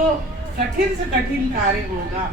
कठिन से कठिन कार्य होगा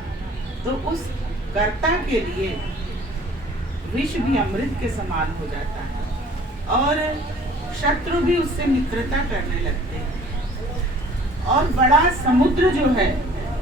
तो उस कर्ता के लिए विष भी अमृत के समान हो जाता है और शत्रु भी उससे मित्रता करने लगते हैं। और बड़ा समुद्र जो है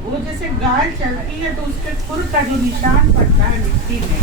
वो जैसे गाय चलती है तो उसके खुर का जो निशान पड़ता है मिट्टी में,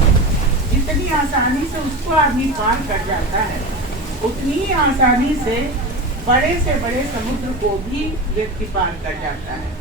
जितनी आसानी से उसको आदमी पार कर जाता है, उतनी ही आसानी से बड़े समुद्र को भी व्यक्ति पार कर जाता है।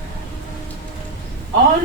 और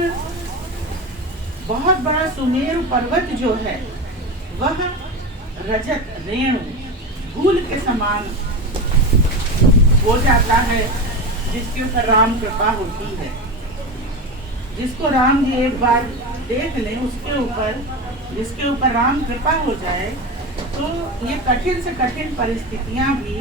बहुत बड़ा सुमेरु पर्वत जो है वह रजत रेणु धूल के समान हो जाता है, जिसके ऊपर राम कृपा होती है। जिसको राम जी एक बार देख लें, उसके ऊपर जिसके ऊपर राम कृपा हो जाए तो ये कठिन से कठिन परिस्थितियां भी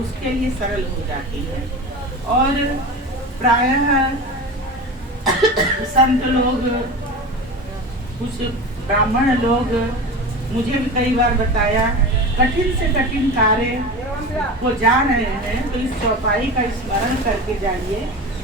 उसके लिए सरल हो जाती है। और प्रायः संत लोग, कुछ ब्राह्मण लोग मुझे भी कई बार बताया, कठिन से कठिन कार्य को जा रहे हैं तो इस चौपाई का स्मरण करके जाइए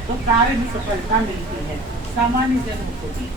तो कार्य में सफलता मिलती है। सामान्य जनों को भी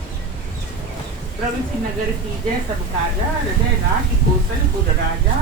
प्रवृत्ति नगर की जय सब काजा, हृदय राखी कौशलपुर राजा,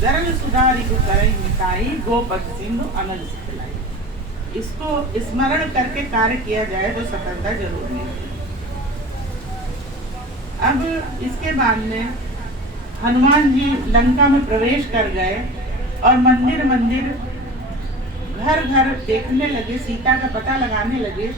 गरल सुधारी को करई मिटाई, गोपद सिंधु अनल शीतलाई। इसको स्मरण करके कार्य किया जाए तो सफलता जरूर मिलती है। अब इसके बाद में हनुमान जी लंका में प्रवेश कर गए और मंदिर मंदिर घर घर देखने लगे, सीता का पता लगाने लगे।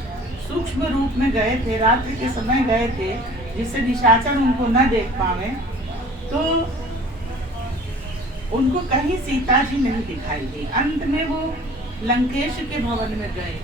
सूक्ष्म रूप में गए थे, रात्रि के समय गए थे जिससे निशाचर उनको न देख पावे, तो उनको कहीं सीता जी नहीं दिखाई दी। अंत में वो लंकेश के भवन में गए।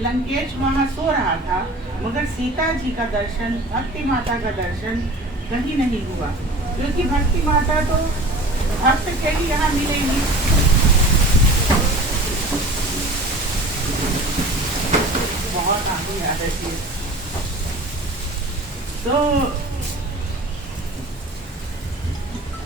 लंकेश वहां सो रहा था, मगर सीता जी का दर्शन, भक्ति माता का दर्शन कहीं नहीं हुआ, क्योंकि भक्ति माता तो भक्त के ही यहाँ मिलेंगी। बहुत आगे आ रही है। तो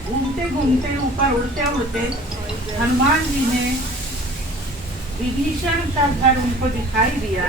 घूमते घूमते ऊपर उड़ते उड़ते हनुमान जी ने विभीषण का घर उनको दिखाई दिया,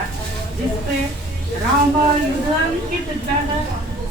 जिसपे रामायुध अंकित ग्रह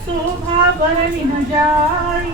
शोभा बरनि न जाय,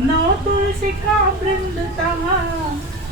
नौ तुलसी का वृंद तहा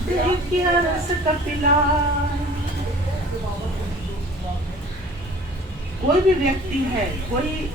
देखिय रस कपिलाय। कोई भी व्यक्ति है, कोई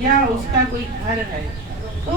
या उसका कोई घर है, तो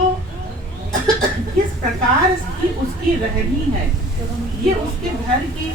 किस प्रकार की उसकी रहनी है ये उसके घर की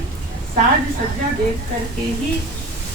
साज सज्जा देख करके ही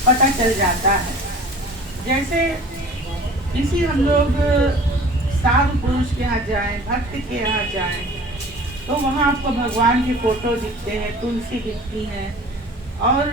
पता चल जाता है। जैसे किसी हम लोग साधु पुरुष के यहाँ जाएं, भक्त के यहाँ जाएं, तो वहाँ आपको भगवान के फोटो दिखते हैं, तुलसी दिखती है। और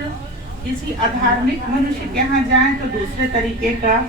किसी अधार्मिक मनुष्य के यहाँ जाएं तो दूसरे तरीके का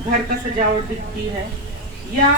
घर का सजावट दिखती है। या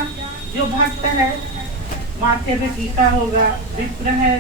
जो भक्त है माथे पे टीका होगा, विप्र है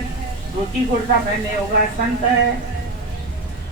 धोती कुर्ता पहने होगा, संत है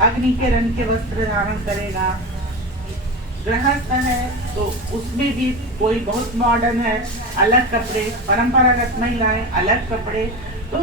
अग्नि के रंग के वस्त्र धारण करेगा, गृहस्थ है तो उसमें भी कोई बहुत मॉडर्न है, अलग कपड़े, परंपरागत महिलाएं अलग कपड़े। तो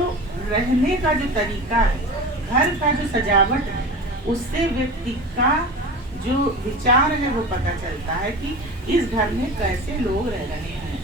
रहने का जो तरीका है, घर का जो सजावट है, उससे व्यक्ति का जो विचार है वो पता चलता है कि इस घर में कैसे लोग रह रहे हैं।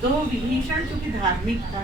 तो विभीषण चूंकि धार्मिक था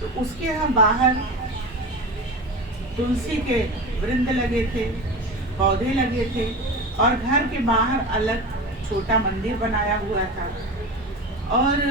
तो उसके यहाँ बाहर तुलसी के वृंद लगे थे, पौधे लगे थे, और घर के बाहर अलग छोटा मंदिर बनाया हुआ था। और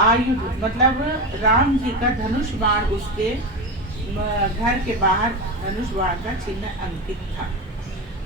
आयुध मतलब राम जी का धनुष बाण उसके घर के बाहर धनुष बाण का चिन्ह अंकित था।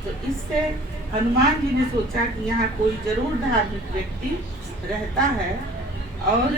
तो इससे हनुमान जी ने सोचा कि यहाँ कोई जरूर धार्मिक व्यक्ति रहता है। और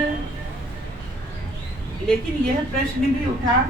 लेकिन यह प्रश्न भी उठा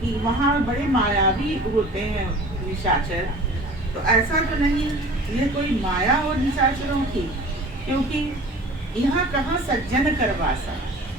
कि वहाँ बड़े मायावी होते हैं निशाचर, तो ऐसा तो नहीं ये कोई माया हो निशाचरों की, क्योंकि यहाँ कहाँ सज्जन कर वासा,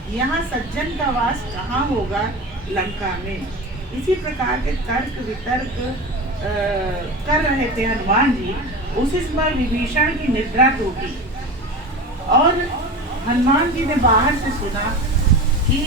यहाँ सज्जन का वास कहाँ होगा लंका में। इसी प्रकार के तर्क वितर्क कर रहे थे हनुमान जी। उसी समय विभीषण की निद्रा टूटी और हनुमान जी ने बाहर से सुना कि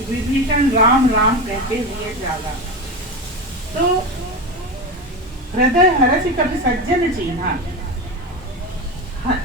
विभीषण राम राम कहते हुए जागा। तो हृदय हर्ष कभी सज्जन चीन्हा,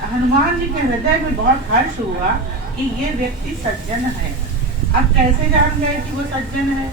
हनुमान जी के हृदय में बहुत हर्ष हुआ कि ये व्यक्ति सज्जन है। अब कैसे जान गए कि वो सज्जन है?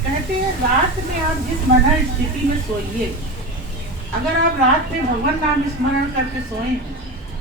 कहते हैं रात में आप जिस मना स्थिति में सोइए, अगर आप रात में भगवान नाम स्मरण करके सोए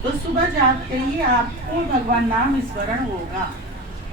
तो सुबह जागते ही आपको भगवान नाम स्मरण होगा।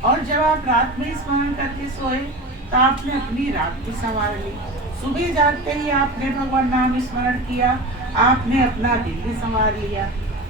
और जब आप रात में स्मरण करके सोए तो आपने अपनी रात भी संवार ली, सुबह जागते ही आपने भगवान नाम स्मरण किया, आपने अपना दिन भी संवार लिया।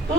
तो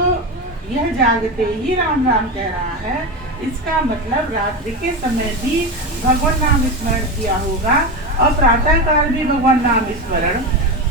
यह जागते ही राम राम कह रहा है, इसका मतलब रात्रि के समय भी भगवान नाम स्मरण किया होगा और प्रातः काल भी भगवान नाम स्मरण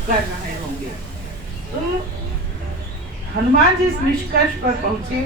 कर रहे होंगे। तो हनुमान जी इस निष्कर्ष पर पहुंचे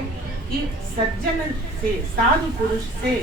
कि सज्जन से, साधु पुरुष से,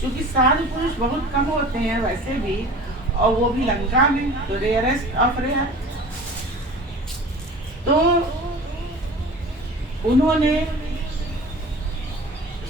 क्योंकि साधु पुरुष बहुत कम होते हैं वैसे भी, और वो भी लंका में, तो रेयरेस्ट ऑफ रेयर। तो उन्होंने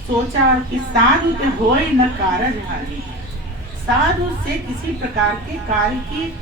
सोचा कि साधु ते होय न कारज हानि, साधु से किसी प्रकार के कार्य की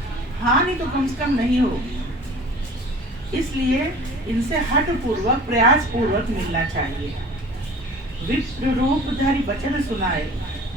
हानि तो कम से कम नहीं होगी, इसलिए इनसे हठ पूर्वक प्रयास पूर्वक मिलना चाहिए। विप्र रूप धरि वचन सुनाए,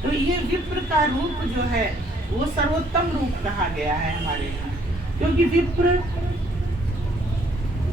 तो ये विप्र का रूप जो है वो सर्वोत्तम रूप कहा गया है हमारे यहाँ, क्योंकि विप्र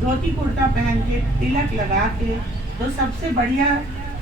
धोती कुर्ता पहन के तिलक लगा के तो सबसे बढ़िया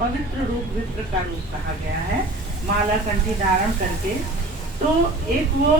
पवित्र रूप विप्र का रूप कहा गया है, माला कंठी धारण करके। तो एक वो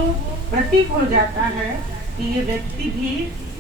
प्रतीक हो जाता है कि ये व्यक्ति भी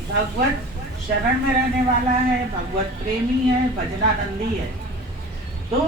भगवत शरण में रहने वाला है, भगवत प्रेमी है, भजनानंदी है। तो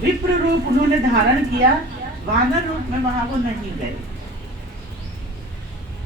विप्र रूप उन्होंने धारण किया, वानर रूप में वहां वो नहीं गए।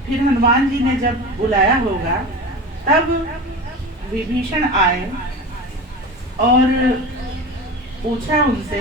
फिर हनुमान जी ने जब बुलाया होगा तब विभीषण आए और पूछा उनसे,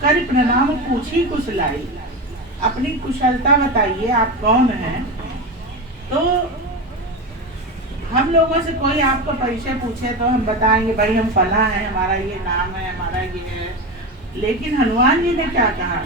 कर प्रणाम पूछी कुशलाई, अपनी कुशलता बताइए, आप कौन हैं? तो हम लोगों से कोई आपका परिचय पूछे तो हम बताएंगे भाई हम फला है, हमारा ये नाम है, हमारा ये है। लेकिन हनुमान जी ने क्या कहा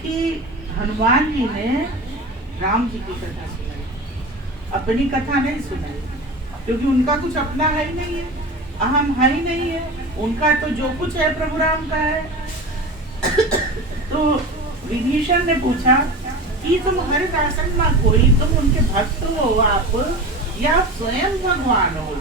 कि हनुमान जी ने राम जी की कथा सुनाई, अपनी कथा नहीं सुनाई, क्योंकि उनका कुछ अपना है ही नहीं है, अहम है ही नहीं है, उनका तो जो कुछ है प्रभु राम का है। तो विभीषण ने पूछा कि तुम हरिदासन ना कोई, तुम उनके भक्त हो आप या आप स्वयं भगवान हो?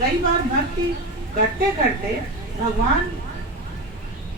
कई बार भक्ति करते करते भगवान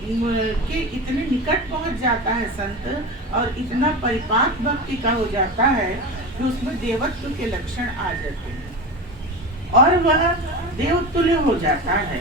के इतने निकट पहुंच जाता है संत, और इतना परिपाक भक्ति का हो जाता है कि उसमें देवत्व के लक्षण आ जाते हैं। और वह देवतुल्य हो जाता है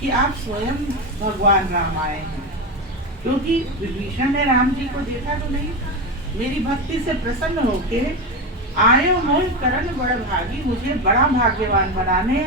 कि आप स्वयं भगवान राम आए हैं। क्योंकि विभीषण ने राम जी को देखा तो नहीं, मेरी भक्ति से प्रसन्न होके आयो मोहि करण बड़ भागी, मुझे बड़ा भाग्यवान बनाने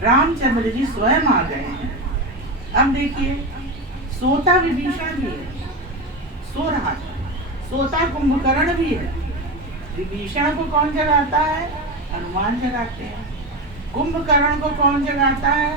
रामचंद्र जी स्वयं आ गए हैं। अब देखिए, सोता विभीषण भी है, सो रहा था, सोता कुंभकर्ण भी है। विभीषण को कौन जगाता है? हनुमान जगाते हैं। कुंभकर्ण को कौन जगाता है?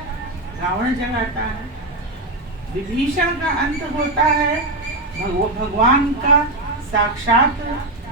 रावण जगाता है। विभीषण का अंत होता है भगवान का साक्षात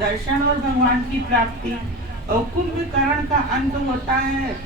दर्शन और भगवान की प्राप्ति, और कुंभकर्ण का अंत होता है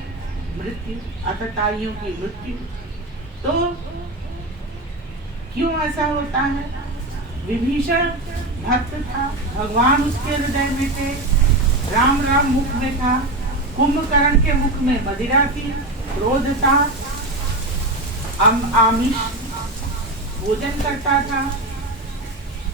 मृत्यु, अतताइयों की मृत्यु। तो क्यों ऐसा होता है? विभीषण भक्त था, भगवान उसके हृदय में थे, राम राम मुख में था। कुंभकर्ण के मुख में मदिरा थी, क्रोध था, आमिष भोजन करता था।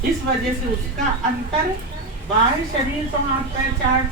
इस वजह से उसका अंतर, बाहर शरीर तो हाथ पैर चार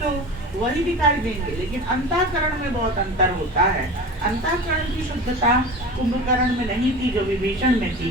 तो वही दिखाई देंगे, लेकिन अंतःकरण में बहुत अंतर होता है। अंतःकरण की शुद्धता कुंभकर्ण में नहीं थी जो विभीषण में थी।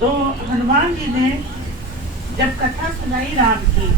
तो हनुमान जी ने जब कथा सुनाई राम की,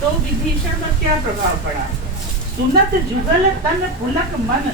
तो विभीषण पर क्या प्रभाव पड़ा? सुनत जुगल तन पुलक मन,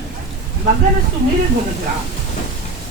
मगन सुमिर गुणगान।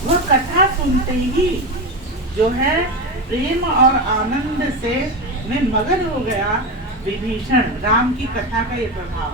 वह कथा सुनते ही जो है प्रेम और आनंद से में मगन हो गया विभीषण। राम की कथा का ये प्रभाव,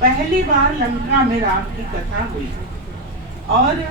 पहली बार लंका में राम की कथा हुई, और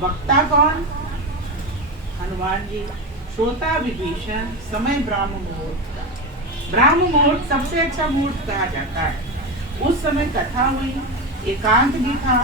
वक्ता कौन? हनुमान जी। श्रोता विभीषण, समय ब्राह्म मुहूर्त का। ब्राह्म मुहूर्त सबसे अच्छा मुहूर्त कहा जाता है। उस समय कथा हुई, एकांत भी था,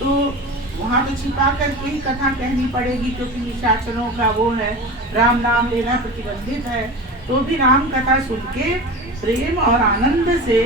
तो वहाँ तो छिपा करके ही कथा कहनी पड़ेगी, क्योंकि निशाचरों का वो है, राम नाम लेना प्रतिबंधित है। तो भी राम कथा सुन के प्रेम और आनंद से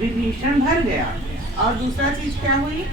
विभीषण भर गया। और दूसरा चीज क्या हुई?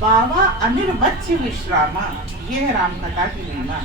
बाबा अनिर्वच्य विश्रामा। ये है राम कथा की महिमा।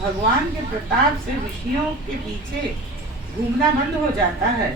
भगवान के प्रताप से विषयों के पीछे घूमना बंद हो जाता है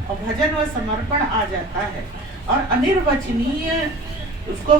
और भजन व समर्पण आ जाता है, और अनिर्वचनीय, उसको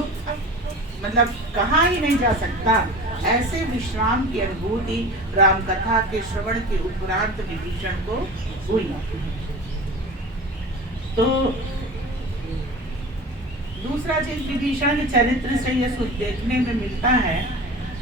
मतलब कहा ही नहीं जा सकता, ऐसे विश्राम की अनुभूति राम कथा के श्रवण के उपरांत विभीषण को हुई। तो दूसरा चीज विभीषण के चरित्र से यह देखने में मिलता है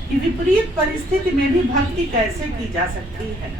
कि विपरीत परिस्थिति में भी भक्ति कैसे की जा सकती है।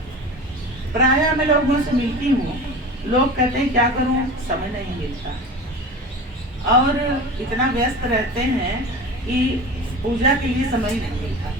प्रायः मैं लोगों से मिलती हूँ, लोग कहते हैं क्या करूं, समय नहीं मिलता, और इतना व्यस्त रहते हैं कि पूजा के लिए समय नहीं मिलता।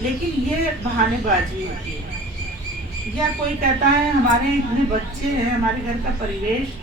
लेकिन ये बहानेबाजी होती है। या कोई कहता है हमारे इतने बच्चे हैं, हमारे घर का परिवेश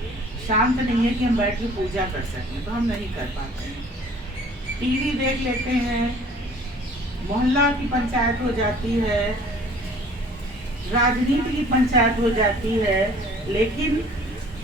शांत नहीं है कि हम बैठ के पूजा कर सकें, तो हम नहीं कर पाते हैं। टीवी देख लेते हैं, मोहल्ला की पंचायत हो जाती है, राजनीति की पंचायत हो जाती है, लेकिन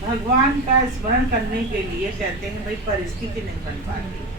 भगवान का स्मरण करने के लिए कहते हैं भाई परिस्थिति नहीं बन पाती।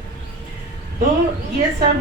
तो ये सब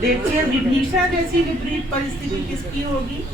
देखिए, विभीषण जैसी विपरीत परिस्थिति किसकी होगी,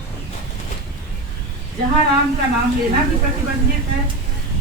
जहाँ राम का नाम लेना भी प्रतिबंधित है।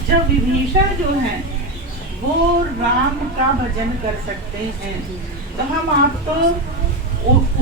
जब विभीषण जो है वो राम का भजन कर सकते हैं, तो हम आप तो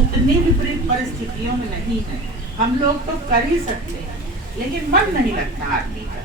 उतनी विपरीत परिस्थितियों में नहीं है। हम लोग तो कर ही सकते हैं, लेकिन मन नहीं लगता आदमी का,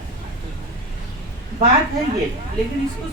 बात है ये। लेकिन इसको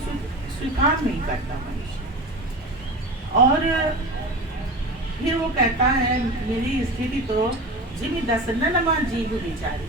स्वीकार नहीं करता मनुष्य। और फिर वो कहता है मेरी स्थिति तो जिमी दसननमा जीभ बिचारी,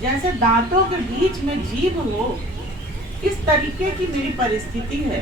जैसे दांतों के बीच में जीभ हो, इस तरीके की मेरी परिस्थिति है,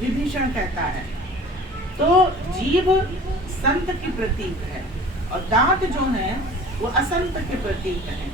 विभीषण कहता है। तो जीभ संत की प्रतीक है, और दांत जो है वो असंत के प्रतीक है।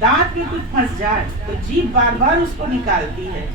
दांत में कुछ फंस जाए तो जीभ बार बार उसको निकालती है।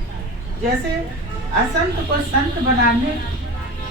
जैसे असंत को संत बनाने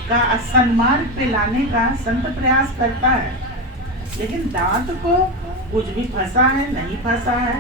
का, सन्मार्ग पे लाने का संत प्रयास करता है, लेकिन दांत को कुछ भी फंसा है नहीं फंसा है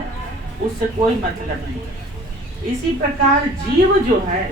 उससे कोई मतलब नहीं। इसी प्रकार जीव जो है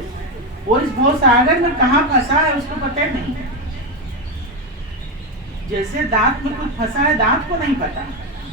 वो इस भव सागर में कहाँ फंसा है उसको पता नहीं है। जैसे दांत में कुछ फंसा है, दांत को नहीं पता,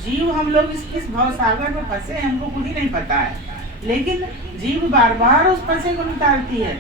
जीव हम लोग इस भव सागर में फंसे हैं, हमको खुद ही नहीं पता है, लेकिन जीव बार बार उस फंसे को निकालती है।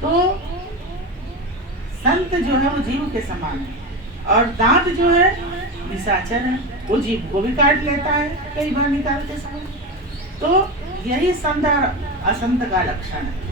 तो संत जो है वो जीव के समान है, और दांत जो है निशाचर है, वो जीव को भी काट लेता है कई बार निकालते समय। तो यही संत और असंत का लक्षण है।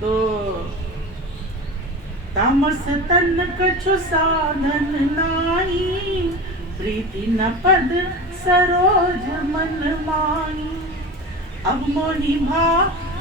तो तामस तन कछु साधन नाई, प्रीति न पद सरोज मन माई। अब मोहि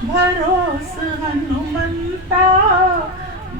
भरोस हनुमंता,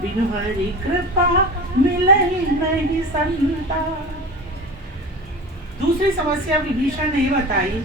बिनु हरि कृपा मिलई नहीं संता। दूसरी समस्या विभीषण ने बताई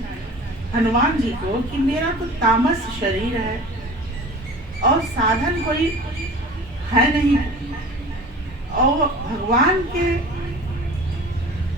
हनुमान जी को कि मेरा तो तामस शरीर है और साधन कोई है नहीं, और भगवान के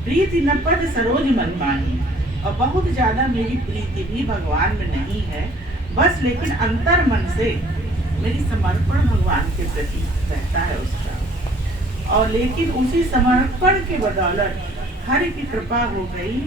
प्रीति न पद सरोज मन माही, और बहुत ज्यादा मेरी प्रीति भी भगवान में नहीं है, बस लेकिन अंतर मन से मेरी समर्पण भगवान के प्रति रहता है उसका, और लेकिन उसी समर्पण के बदौलत हरि की कृपा हो गई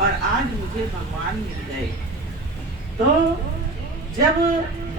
और आज मुझे भगवान मिल गए। तो जब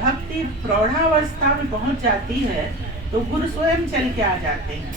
भक्ति प्रौढ़ावस्था में पहुंच जाती है तो गुरु स्वयं चल के आ जाते हैं,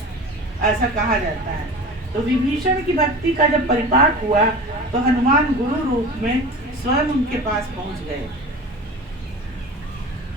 ऐसा कहा जाता है। तो विभीषण की भक्ति का जब परिपाक हुआ तो हनुमान गुरु रूप में स्वयं उनके पास पहुंच गए।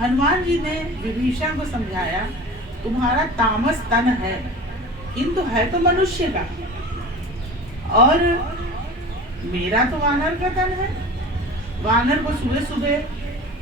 हनुमान जी ने विभीषण को समझाया, तुम्हारा तामस तन है किंतु है तो मनुष्य का, और मेरा तो वानर का तन है। वानर को सुबह सुबह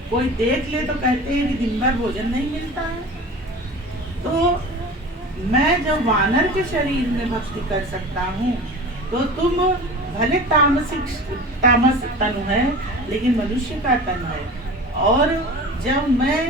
कोई देख ले तो कहते हैं कि दिन भर भोजन नहीं मिलता है। तो मैं जब वानर के शरीर में भक्ति कर सकता हूँ, तो तुम भले तामस तन है लेकिन मनुष्य का तन है, और जब मैं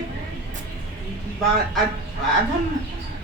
अधम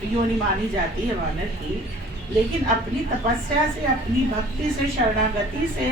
योनि मानी जाती है वानर की, लेकिन अपनी तपस्या से, अपनी भक्ति से, शरणागति से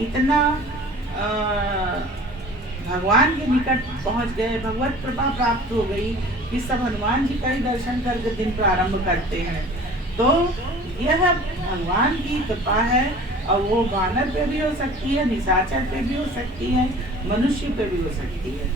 इतना भगवान के निकट पहुंच गए, भगवत कृपा प्राप्त हो गई कि सब हनुमान जी का ही दर्शन करके दिन प्रारंभ करते हैं। तो यह भगवान की कृपा है, और वो वानर पे भी हो सकती है, निशाचर पे भी हो सकती है, मनुष्य पे भी हो सकती है।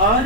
और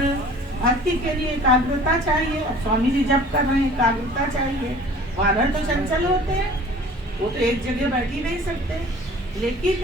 भक्ति के लिए एकाग्रता चाहिए। अब स्वामी जी जप कर रहे हैं, एकाग्रता चाहिए। वानर तो चंचल होते हैं, वो तो एक जगह बैठ ही नहीं सकते, लेकिन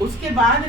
उसके बाद